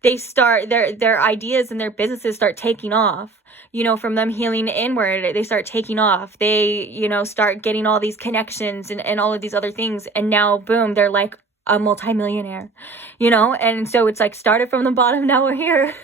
they start their ideas and their businesses start taking off, you know, from them healing inward. They start taking off. They, you know, start getting all these connections and all of these other things. And now boom, they're like a multimillionaire, you know? And so it's like started from the bottom, now we're here.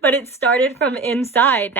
But it started from inside.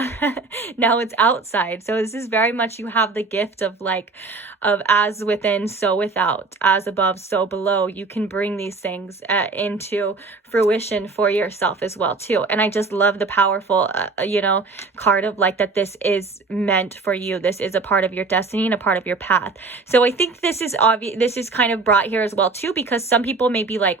Now it's outside. So this is very much, you have the gift of like, of as within, so without, as above, so below. You can bring these things into fruition for yourself as well too. And I just love the powerful, you know, card of like that this is meant for you. This is a part of your destiny and a part of your path. So I think this is obvious. This is kind of brought here as well too, because some people may be like,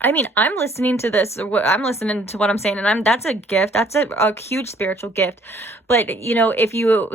I mean, I'm listening to this, I'm listening to what I'm saying, and that's a gift. That's a huge spiritual gift. But, you know,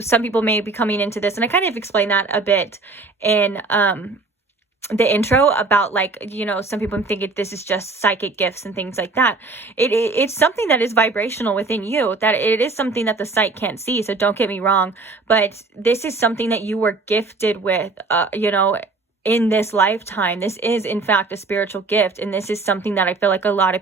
some people may be coming into this, and I kind of explained that a bit in the intro about like, you know, some people think this is just psychic gifts and things like that. It's something that is vibrational within you, that it is something that the sight can't see. So don't get me wrong, but this is something that you were gifted with, you know, in this lifetime. This is in fact a spiritual gift, and this is something that I feel like a lot of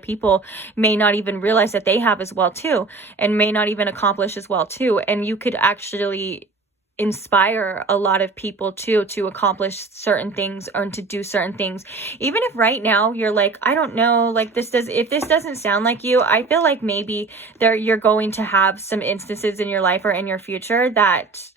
people may not even realize that they have as well too, and may not even accomplish as well too. And you could actually inspire a lot of people too to accomplish certain things or to do certain things. Even if right now you're like, I don't know, like if this doesn't sound like you, I feel like maybe you're going to have some instances in your life or in your future that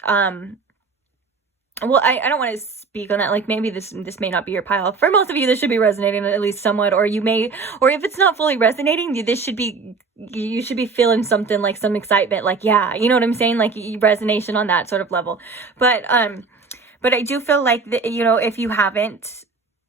well, I don't want to speak on that. Like maybe this may not be your pile. For most of you, this should be resonating at least somewhat, or if it's not fully resonating, you should be feeling something like some excitement, like, yeah, you know what I'm saying? Like resonation on that sort of level. But I do feel like, you know, if you haven't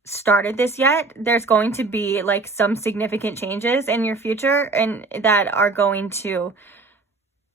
started this yet, there's going to be like some significant changes in your future and that are going to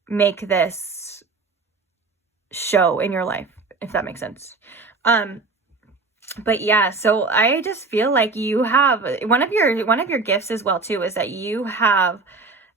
make this show in your life, if that makes sense. But yeah, so I just feel like you have one of your gifts as well too, is that you have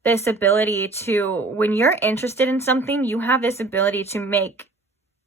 this ability to, when you're interested in something, you have this ability to make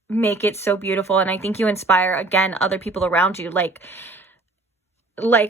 it so beautiful. And I think you inspire, again, other people around you. Like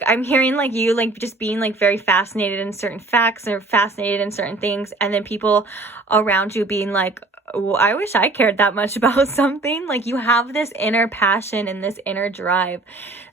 I'm hearing like you like just being like very fascinated in certain facts or fascinated in certain things, and then people around you being like, oh, I wish I cared that much about something. Like you have this inner passion and this inner drive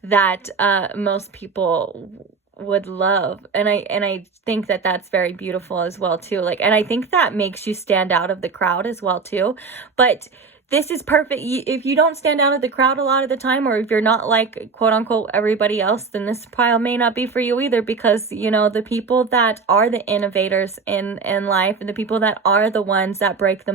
that most people would love, and I think that that's very beautiful as well too. Like, and I think that makes you stand out of the crowd as well too. But this is perfect. If you don't stand out of the crowd a lot of the time, or if you're not like quote unquote everybody else, then this pile may not be for you either, because you know, the people that are the innovators in life and the people that are the ones that break the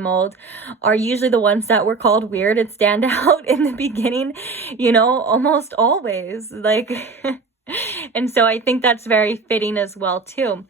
mold are usually the ones that were called weird and stand out in the beginning, you know, almost always. Like and so I think that's very fitting as well too.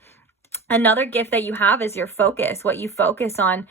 Another gift that you have is your focus, what you focus on.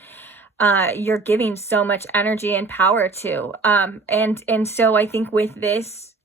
You're giving so much energy and power to. And so I think with this,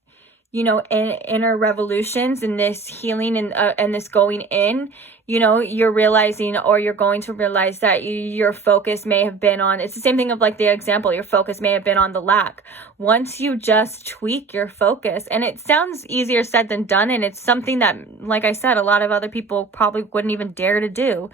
you know, inner revolutions and this healing and this going in, you know, you're realizing, or you're going to realize that your focus may have been on, it's the same thing of like the example, your focus may have been on the lack. Once you just tweak your focus, and it sounds easier said than done, and it's something that, like I said, a lot of other people probably wouldn't even dare to do.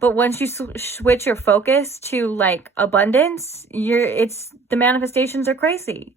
But once you switch your focus to like abundance, it's the manifestations are crazy,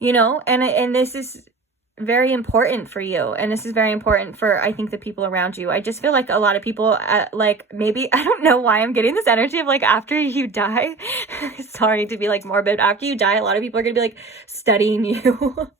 you know, and this is very important for you. And this is very important for, I think, the people around you. I just feel like a lot of people, like maybe, I don't know why I'm getting this energy of like after you die, sorry to be like morbid, after you die, a lot of people are going to be like studying you.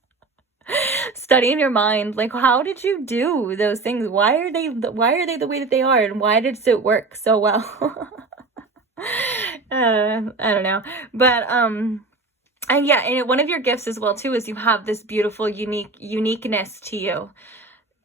Studying your mind, like how did you do those things, why are they the way that they are, and why did it work so well? I don't know, but and yeah, and one of your gifts as well too is you have this beautiful uniqueness to you,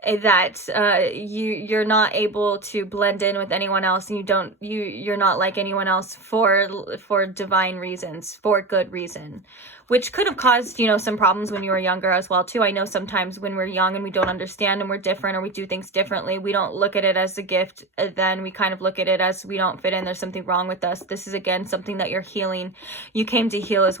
that you're not able to blend in with anyone else, and you're not like anyone else for divine reasons, for good reason, which could have caused, you know, some problems when you were younger as well too. I know sometimes when we're young and we don't understand and we're different, or we do things differently, we don't look at it as a gift, then we kind of look at it as we don't fit in, there's something wrong with us. This is again something that you're healing. You came to heal as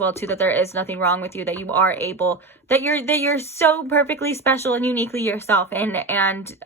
well too, that there is nothing wrong with you, that you are able, that you're so perfectly special and uniquely yourself. And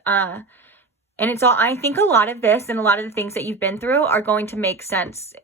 it's all, I think a lot of this and a lot of the things that you've been through are going to make sense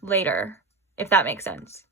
later, if that makes sense.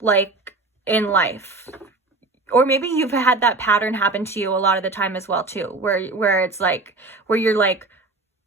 Like in life, or maybe you've had that pattern happen to you a lot of the time as well too, where it's like, where you're like,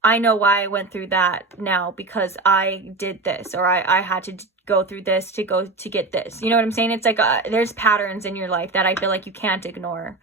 I know why I went through that now, because I did this, or I had to go through this to get this, you know what I'm saying? It's like there's patterns in your life that I feel like you can't ignore,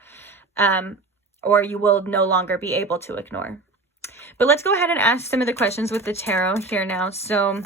or you will no longer be able to ignore. But let's go ahead and ask some of the questions with the tarot here now. So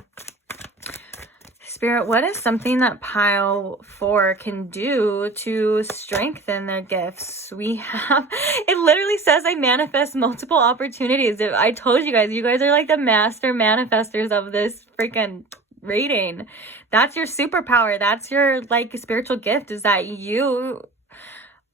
Spirit, what is something that pile 4 can do to strengthen their gifts? We have, it literally says, I manifest multiple opportunities. I told you guys are like the master manifestors of this freaking reading. That's your superpower. That's your like spiritual gift, is that you,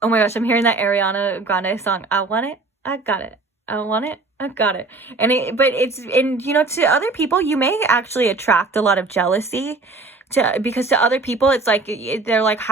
oh my gosh, I'm hearing that Ariana Grande song. I want it, I got it. I want it, I got it. And you know, to other people, you may actually attract a lot of jealousy, because to other people, it's like, they're like,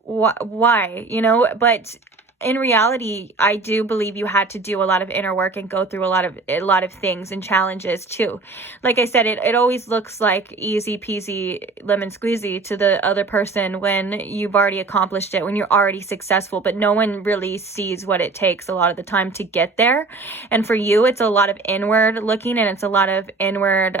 why, you know? But in reality, I do believe you had to do a lot of inner work and go through a lot of things and challenges too. Like I said, it always looks like easy peasy lemon squeezy to the other person when you've already accomplished it, when you're already successful, but no one really sees what it takes a lot of the time to get there. And for you, it's a lot of inward looking, and it's a lot of inward,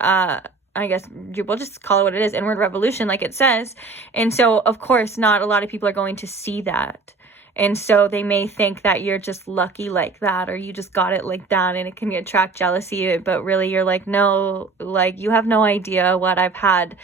I guess we'll just call it what it is, inward revolution, like it says. And so, of course, not a lot of people are going to see that. And so they may think that you're just lucky like that, or you just got it like that, and it can attract jealousy. But really, you're like, no, like, you have no idea what I've had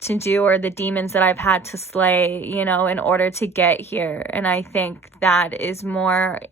to do, or the demons that I've had to slay, you know, in order to get here. And I think that is more,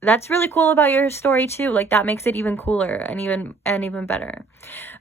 that's really cool about your story too. Like that makes it even cooler and even better.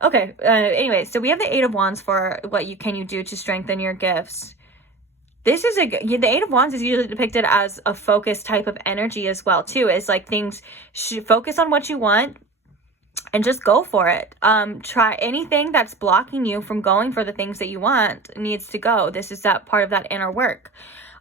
Okay. Anyway, so we have the Eight of Wands for what can you do to strengthen your gifts. This is the Eight of Wands is usually depicted as a focus type of energy as well too. It's like things focus on what you want and just go for it. Try anything that's blocking you from going for the things that you want needs to go. This is that part of that inner work.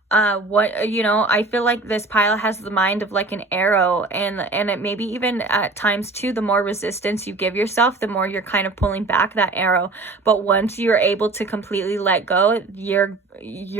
I feel like this pile has the mind of like an arrow, and it maybe even at times too, the more resistance you give yourself, the more you're kind of pulling back that arrow. But once you're able to completely let go, you're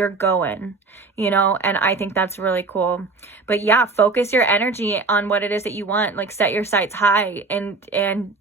going, you know, and I think that's really cool. But yeah, focus your energy on what it is that you want, like set your sights high and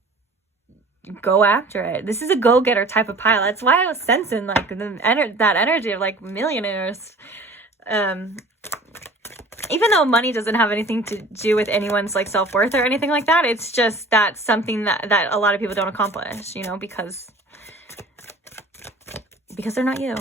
go after it. This is a go-getter type of pile. That's why I was sensing like that energy of like millionaires. Even though money doesn't have anything to do with anyone's like self-worth or anything like that, it's just that's something that a lot of people don't accomplish, you know, because they're not you.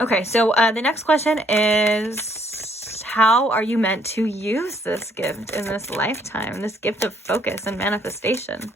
Okay, so the next question is, how are you meant to use this gift in this lifetime, this gift of focus and manifestation?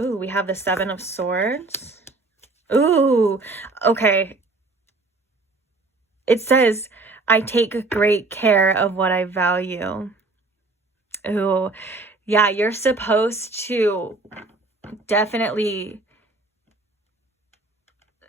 Ooh, we have the Seven of Swords. Ooh, okay. It says, I take great care of what I value. Ooh, yeah, you're supposed to definitely,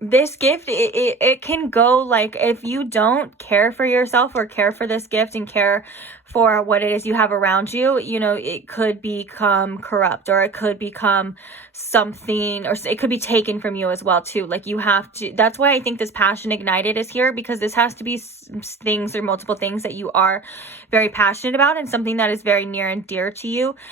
this gift, it can go like, if you don't care for yourself or care for this gift and care for what it is you have around you, you know, it could become corrupt, or it could become something, or it could be taken from you as well too. Like you have to, that's why I think this passion ignited is here, because this has to be things or multiple things that you are very passionate about and something that is very near and dear to you.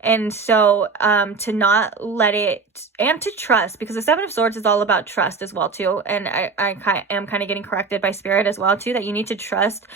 And so to not let it, and to trust, because the Seven of Swords is all about trust as well too. And I am kind of getting corrected by Spirit as well too, that you need to trust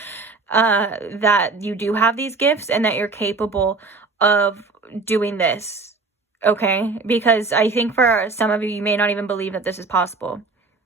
that you do have these gifts and that you're capable of doing this. Okay, because I think for some of you, you may not even believe that this is possible,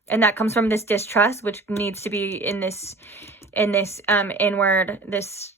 and that comes from this distrust, which needs to be in this inward, this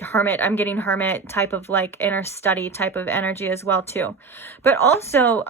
hermit. I'm getting hermit type of like inner study type of energy as well too. But also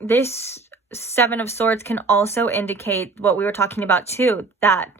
this Seven of Swords can also indicate what we were talking about too, that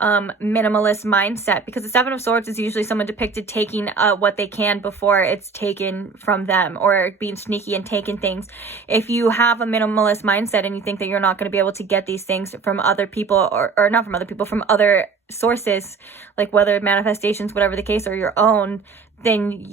minimalist mindset, because the Seven of Swords is usually someone depicted taking what they can before it's taken from them, or being sneaky and taking things. If you have a minimalist mindset and you think that you're not going to be able to get these things from other people, or not from other people, from other sources, like whether manifestations, whatever the case, or your own, then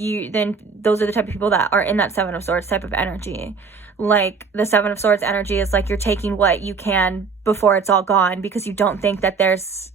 those are the type of people that are in that Seven of Swords type of energy. Like the Seven of Swords energy is like you're taking what you can before it's all gone, because you don't think that there's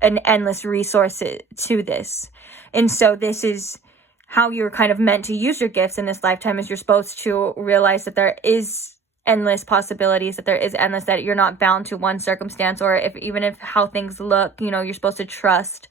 an endless resource to this. And so this is how you're kind of meant to use your gifts in this lifetime, is you're supposed to realize that there is endless possibilities, that there is endless, that you're not bound to one circumstance, or even if how things look, you know, you're supposed to trust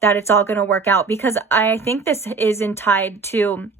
that it's all going to work out. Because I think this is tied to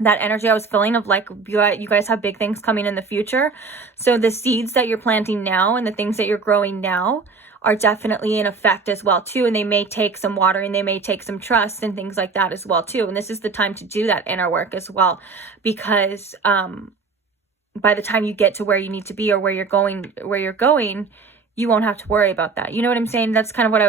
that energy I was feeling of like, you guys have big things coming in the future. So the seeds that you're planting now and the things that you're growing now are definitely in effect as well too. And they may take some watering, they may take some trust and things like that as well too. And this is the time to do that inner work as well, because by the time you get to where you need to be, or where you're going, you won't have to worry about that. You know what I'm saying? That's kind of what I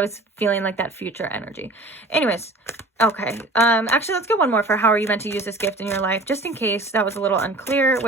was feeling, like that future energy. Anyways, okay. Actually, let's get one more for how are you meant to use this gift in your life, just in case that was a little unclear,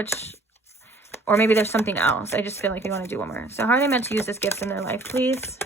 or maybe there's something else. I just feel like we want to do one more. So how are they meant to use this gift in their life, please?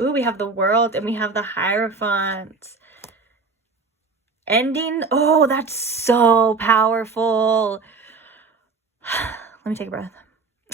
Ooh, we have the World and we have the Hierophant. Ending. Oh, that's so powerful. Let me take a breath.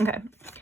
Okay.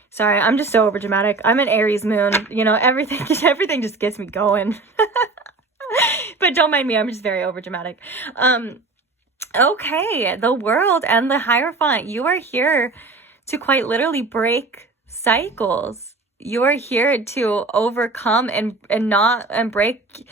Sorry, I'm just so over dramatic. I'm an Aries moon. You know, everything just gets me going. But don't mind me, I'm just very over dramatic. Okay, the World and the Hierophant. You are here to quite literally break cycles. You are here to overcome and break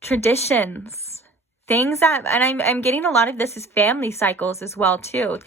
traditions. things that, and I'm getting a lot of this is family cycles as well too,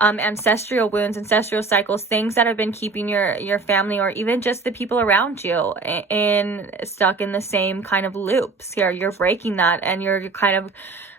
ancestral wounds, ancestral cycles, things that have been keeping your family or even just the people around you in stuck in the same kind of loops here. You're breaking that, and you're kind of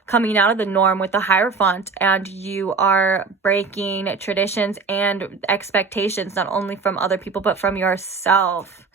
coming out of the norm with the Hierophant, and you are breaking traditions and expectations, not only from other people, but from yourself.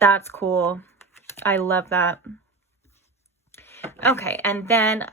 That's cool. I love that. Okay, and then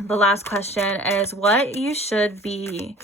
the last question is what you should be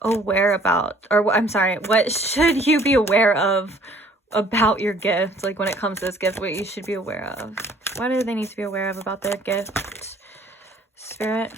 aware about, or I'm sorry, what should you be aware of about your gift? Like when it comes to this gift, what you should be aware of. What do they need to be aware of about their gift? Spirit.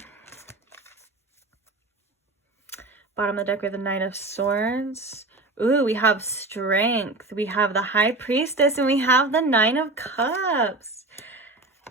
Bottom of the deck, we have the Knight of Swords. Ooh, we have Strength. We have the High Priestess, and we have the Nine of Cups.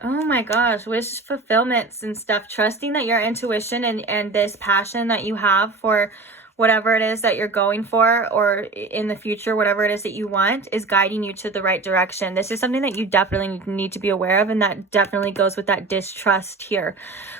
Oh my gosh, wish fulfillments and stuff. Trusting that your intuition and this passion that you have for whatever it is that you're going for, or in the future, whatever it is that you want, is guiding you to the right direction. This is something that you definitely need to be aware of, and that definitely goes with that distrust here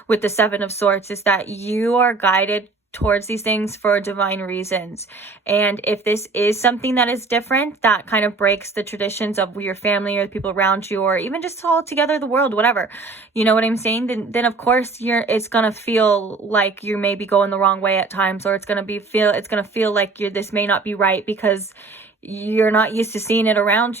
with the Seven of Swords, is that you are guided towards these things for divine reasons. And if this is something that is different, that kind of breaks the traditions of your family or the people around you, or even just all together the world, whatever, you know what I'm saying, then of course it's gonna feel like you may be going the wrong way at times, or it's gonna feel like this may not be right because you're not used to seeing it around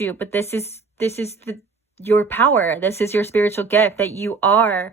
you. But this is your power. This is your spiritual gift, that you are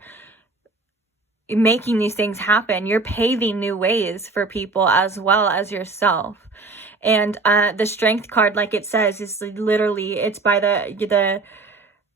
making these things happen. You're paving new ways for people as well as yourself. And the Strength card, like it says, is literally, it's by the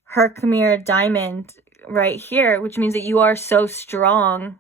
Herkimer diamond right here, which means that you are so strong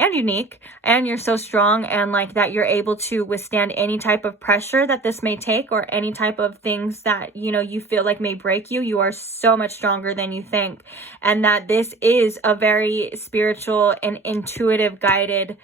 and unique, and you're so strong, and like that you're able to withstand any type of pressure that this may take, or any type of things that, you know, you feel like may break you. You are so much stronger than you think, and that this is a very spiritual and intuitive guided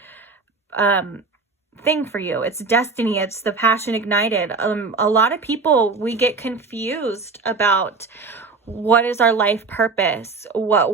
thing for you. It's destiny. It's the passion ignited. A lot of people, we get confused about what is our life purpose? What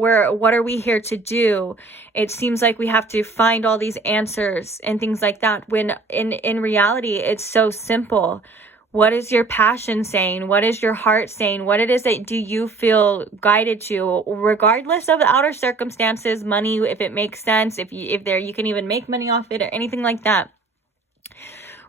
are we here to do? It seems like we have to find all these answers and things like that, when in reality, it's so simple. What is your passion saying? What is your heart saying? What it is that do you feel guided to, regardless of the outer circumstances, money, if it makes sense, if you can even make money off it or anything like that.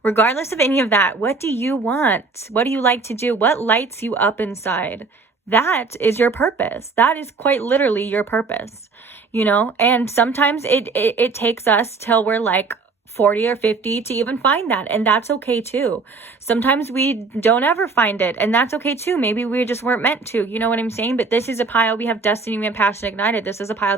Regardless of any of that, what do you want? What do you like to do? What lights you up inside? That is your purpose. That is quite literally your purpose, you know? And sometimes it takes us till we're like 40 or 50 to even find that. And that's okay too. Sometimes we don't ever find it, and that's okay too. Maybe we just weren't meant to, you know what I'm saying? But this is a pile. We have destiny, we have passion ignited. This is a pile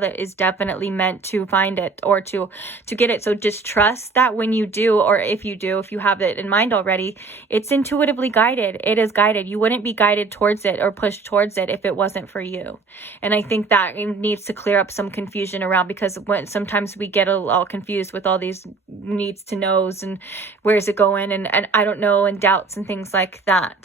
that is definitely meant to find it, or to get it. So just trust that when you do, or if you have it in mind already, it's intuitively guided. It is guided. You wouldn't be guided towards it or pushed towards it if it wasn't for you. And I think that needs to clear up some confusion around, because sometimes we get all confused with all these needs to knows and where's it going, and I don't know, and doubts and things like that.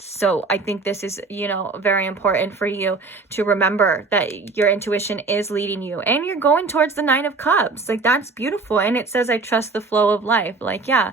So I think this is, you know, very important for you to remember that your intuition is leading you, and you're going towards the Nine of Cups. Like, that's beautiful. And it says, I trust the flow of life. Like, yeah.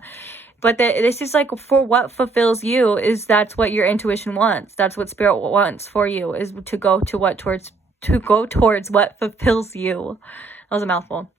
But this is like for what fulfills you, that's what your intuition wants. That's what spirit wants for you, is to go towards what fulfills you. That was a mouthful.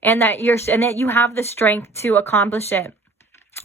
And that you have the strength to accomplish it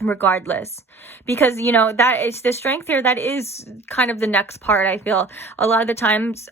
regardless, because, you know, that is the strength here. That is kind of the next part. I feel a lot of the times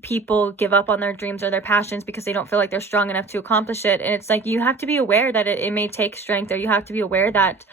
people give up on their dreams or their passions because they don't feel like they're strong enough to accomplish it. And it's like, you have to be aware that it may take strength, or you have to be aware that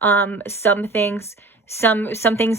some things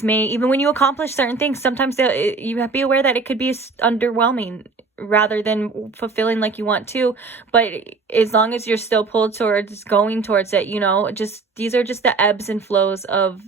may, even when you accomplish certain things, sometimes you have to be aware that it could be underwhelming rather than fulfilling like you want to. But as long as you're still pulled towards going towards it, you know, just these are just the ebbs and flows of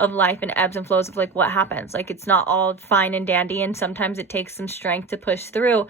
life, and ebbs and flows of like what happens. Like, it's not all fine and dandy, and sometimes it takes some strength to push through,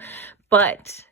but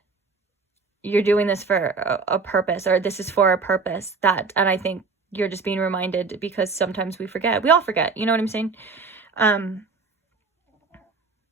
you're doing this for a purpose, or this is for a purpose. And I think you're just being reminded, because sometimes we all forget, you know what I'm saying?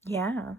Yeah.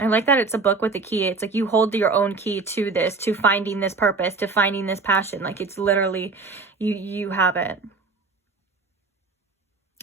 I like that it's a book with a key. It's like you hold your own key to this, to finding this purpose, to finding this passion. Like it's literally, you have it.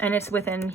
And it's within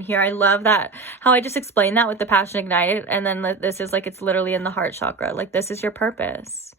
here. I love that, how I just explained that with the passion ignited. And then this is like, it's literally in the heart chakra. Like this is your purpose.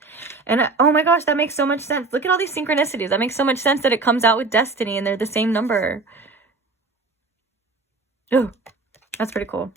And oh my gosh, that makes so much sense. Look at all these synchronicities. That makes so much sense that it comes out with destiny and they're the same number. Oh, that's pretty cool.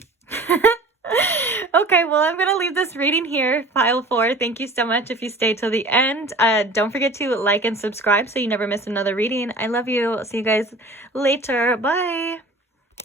Okay, well, I'm going to leave this reading here, pile 4. Thank you so much if you stay till the end. Don't forget to like and subscribe so you never miss another reading. I love you. I'll see you guys later. Bye.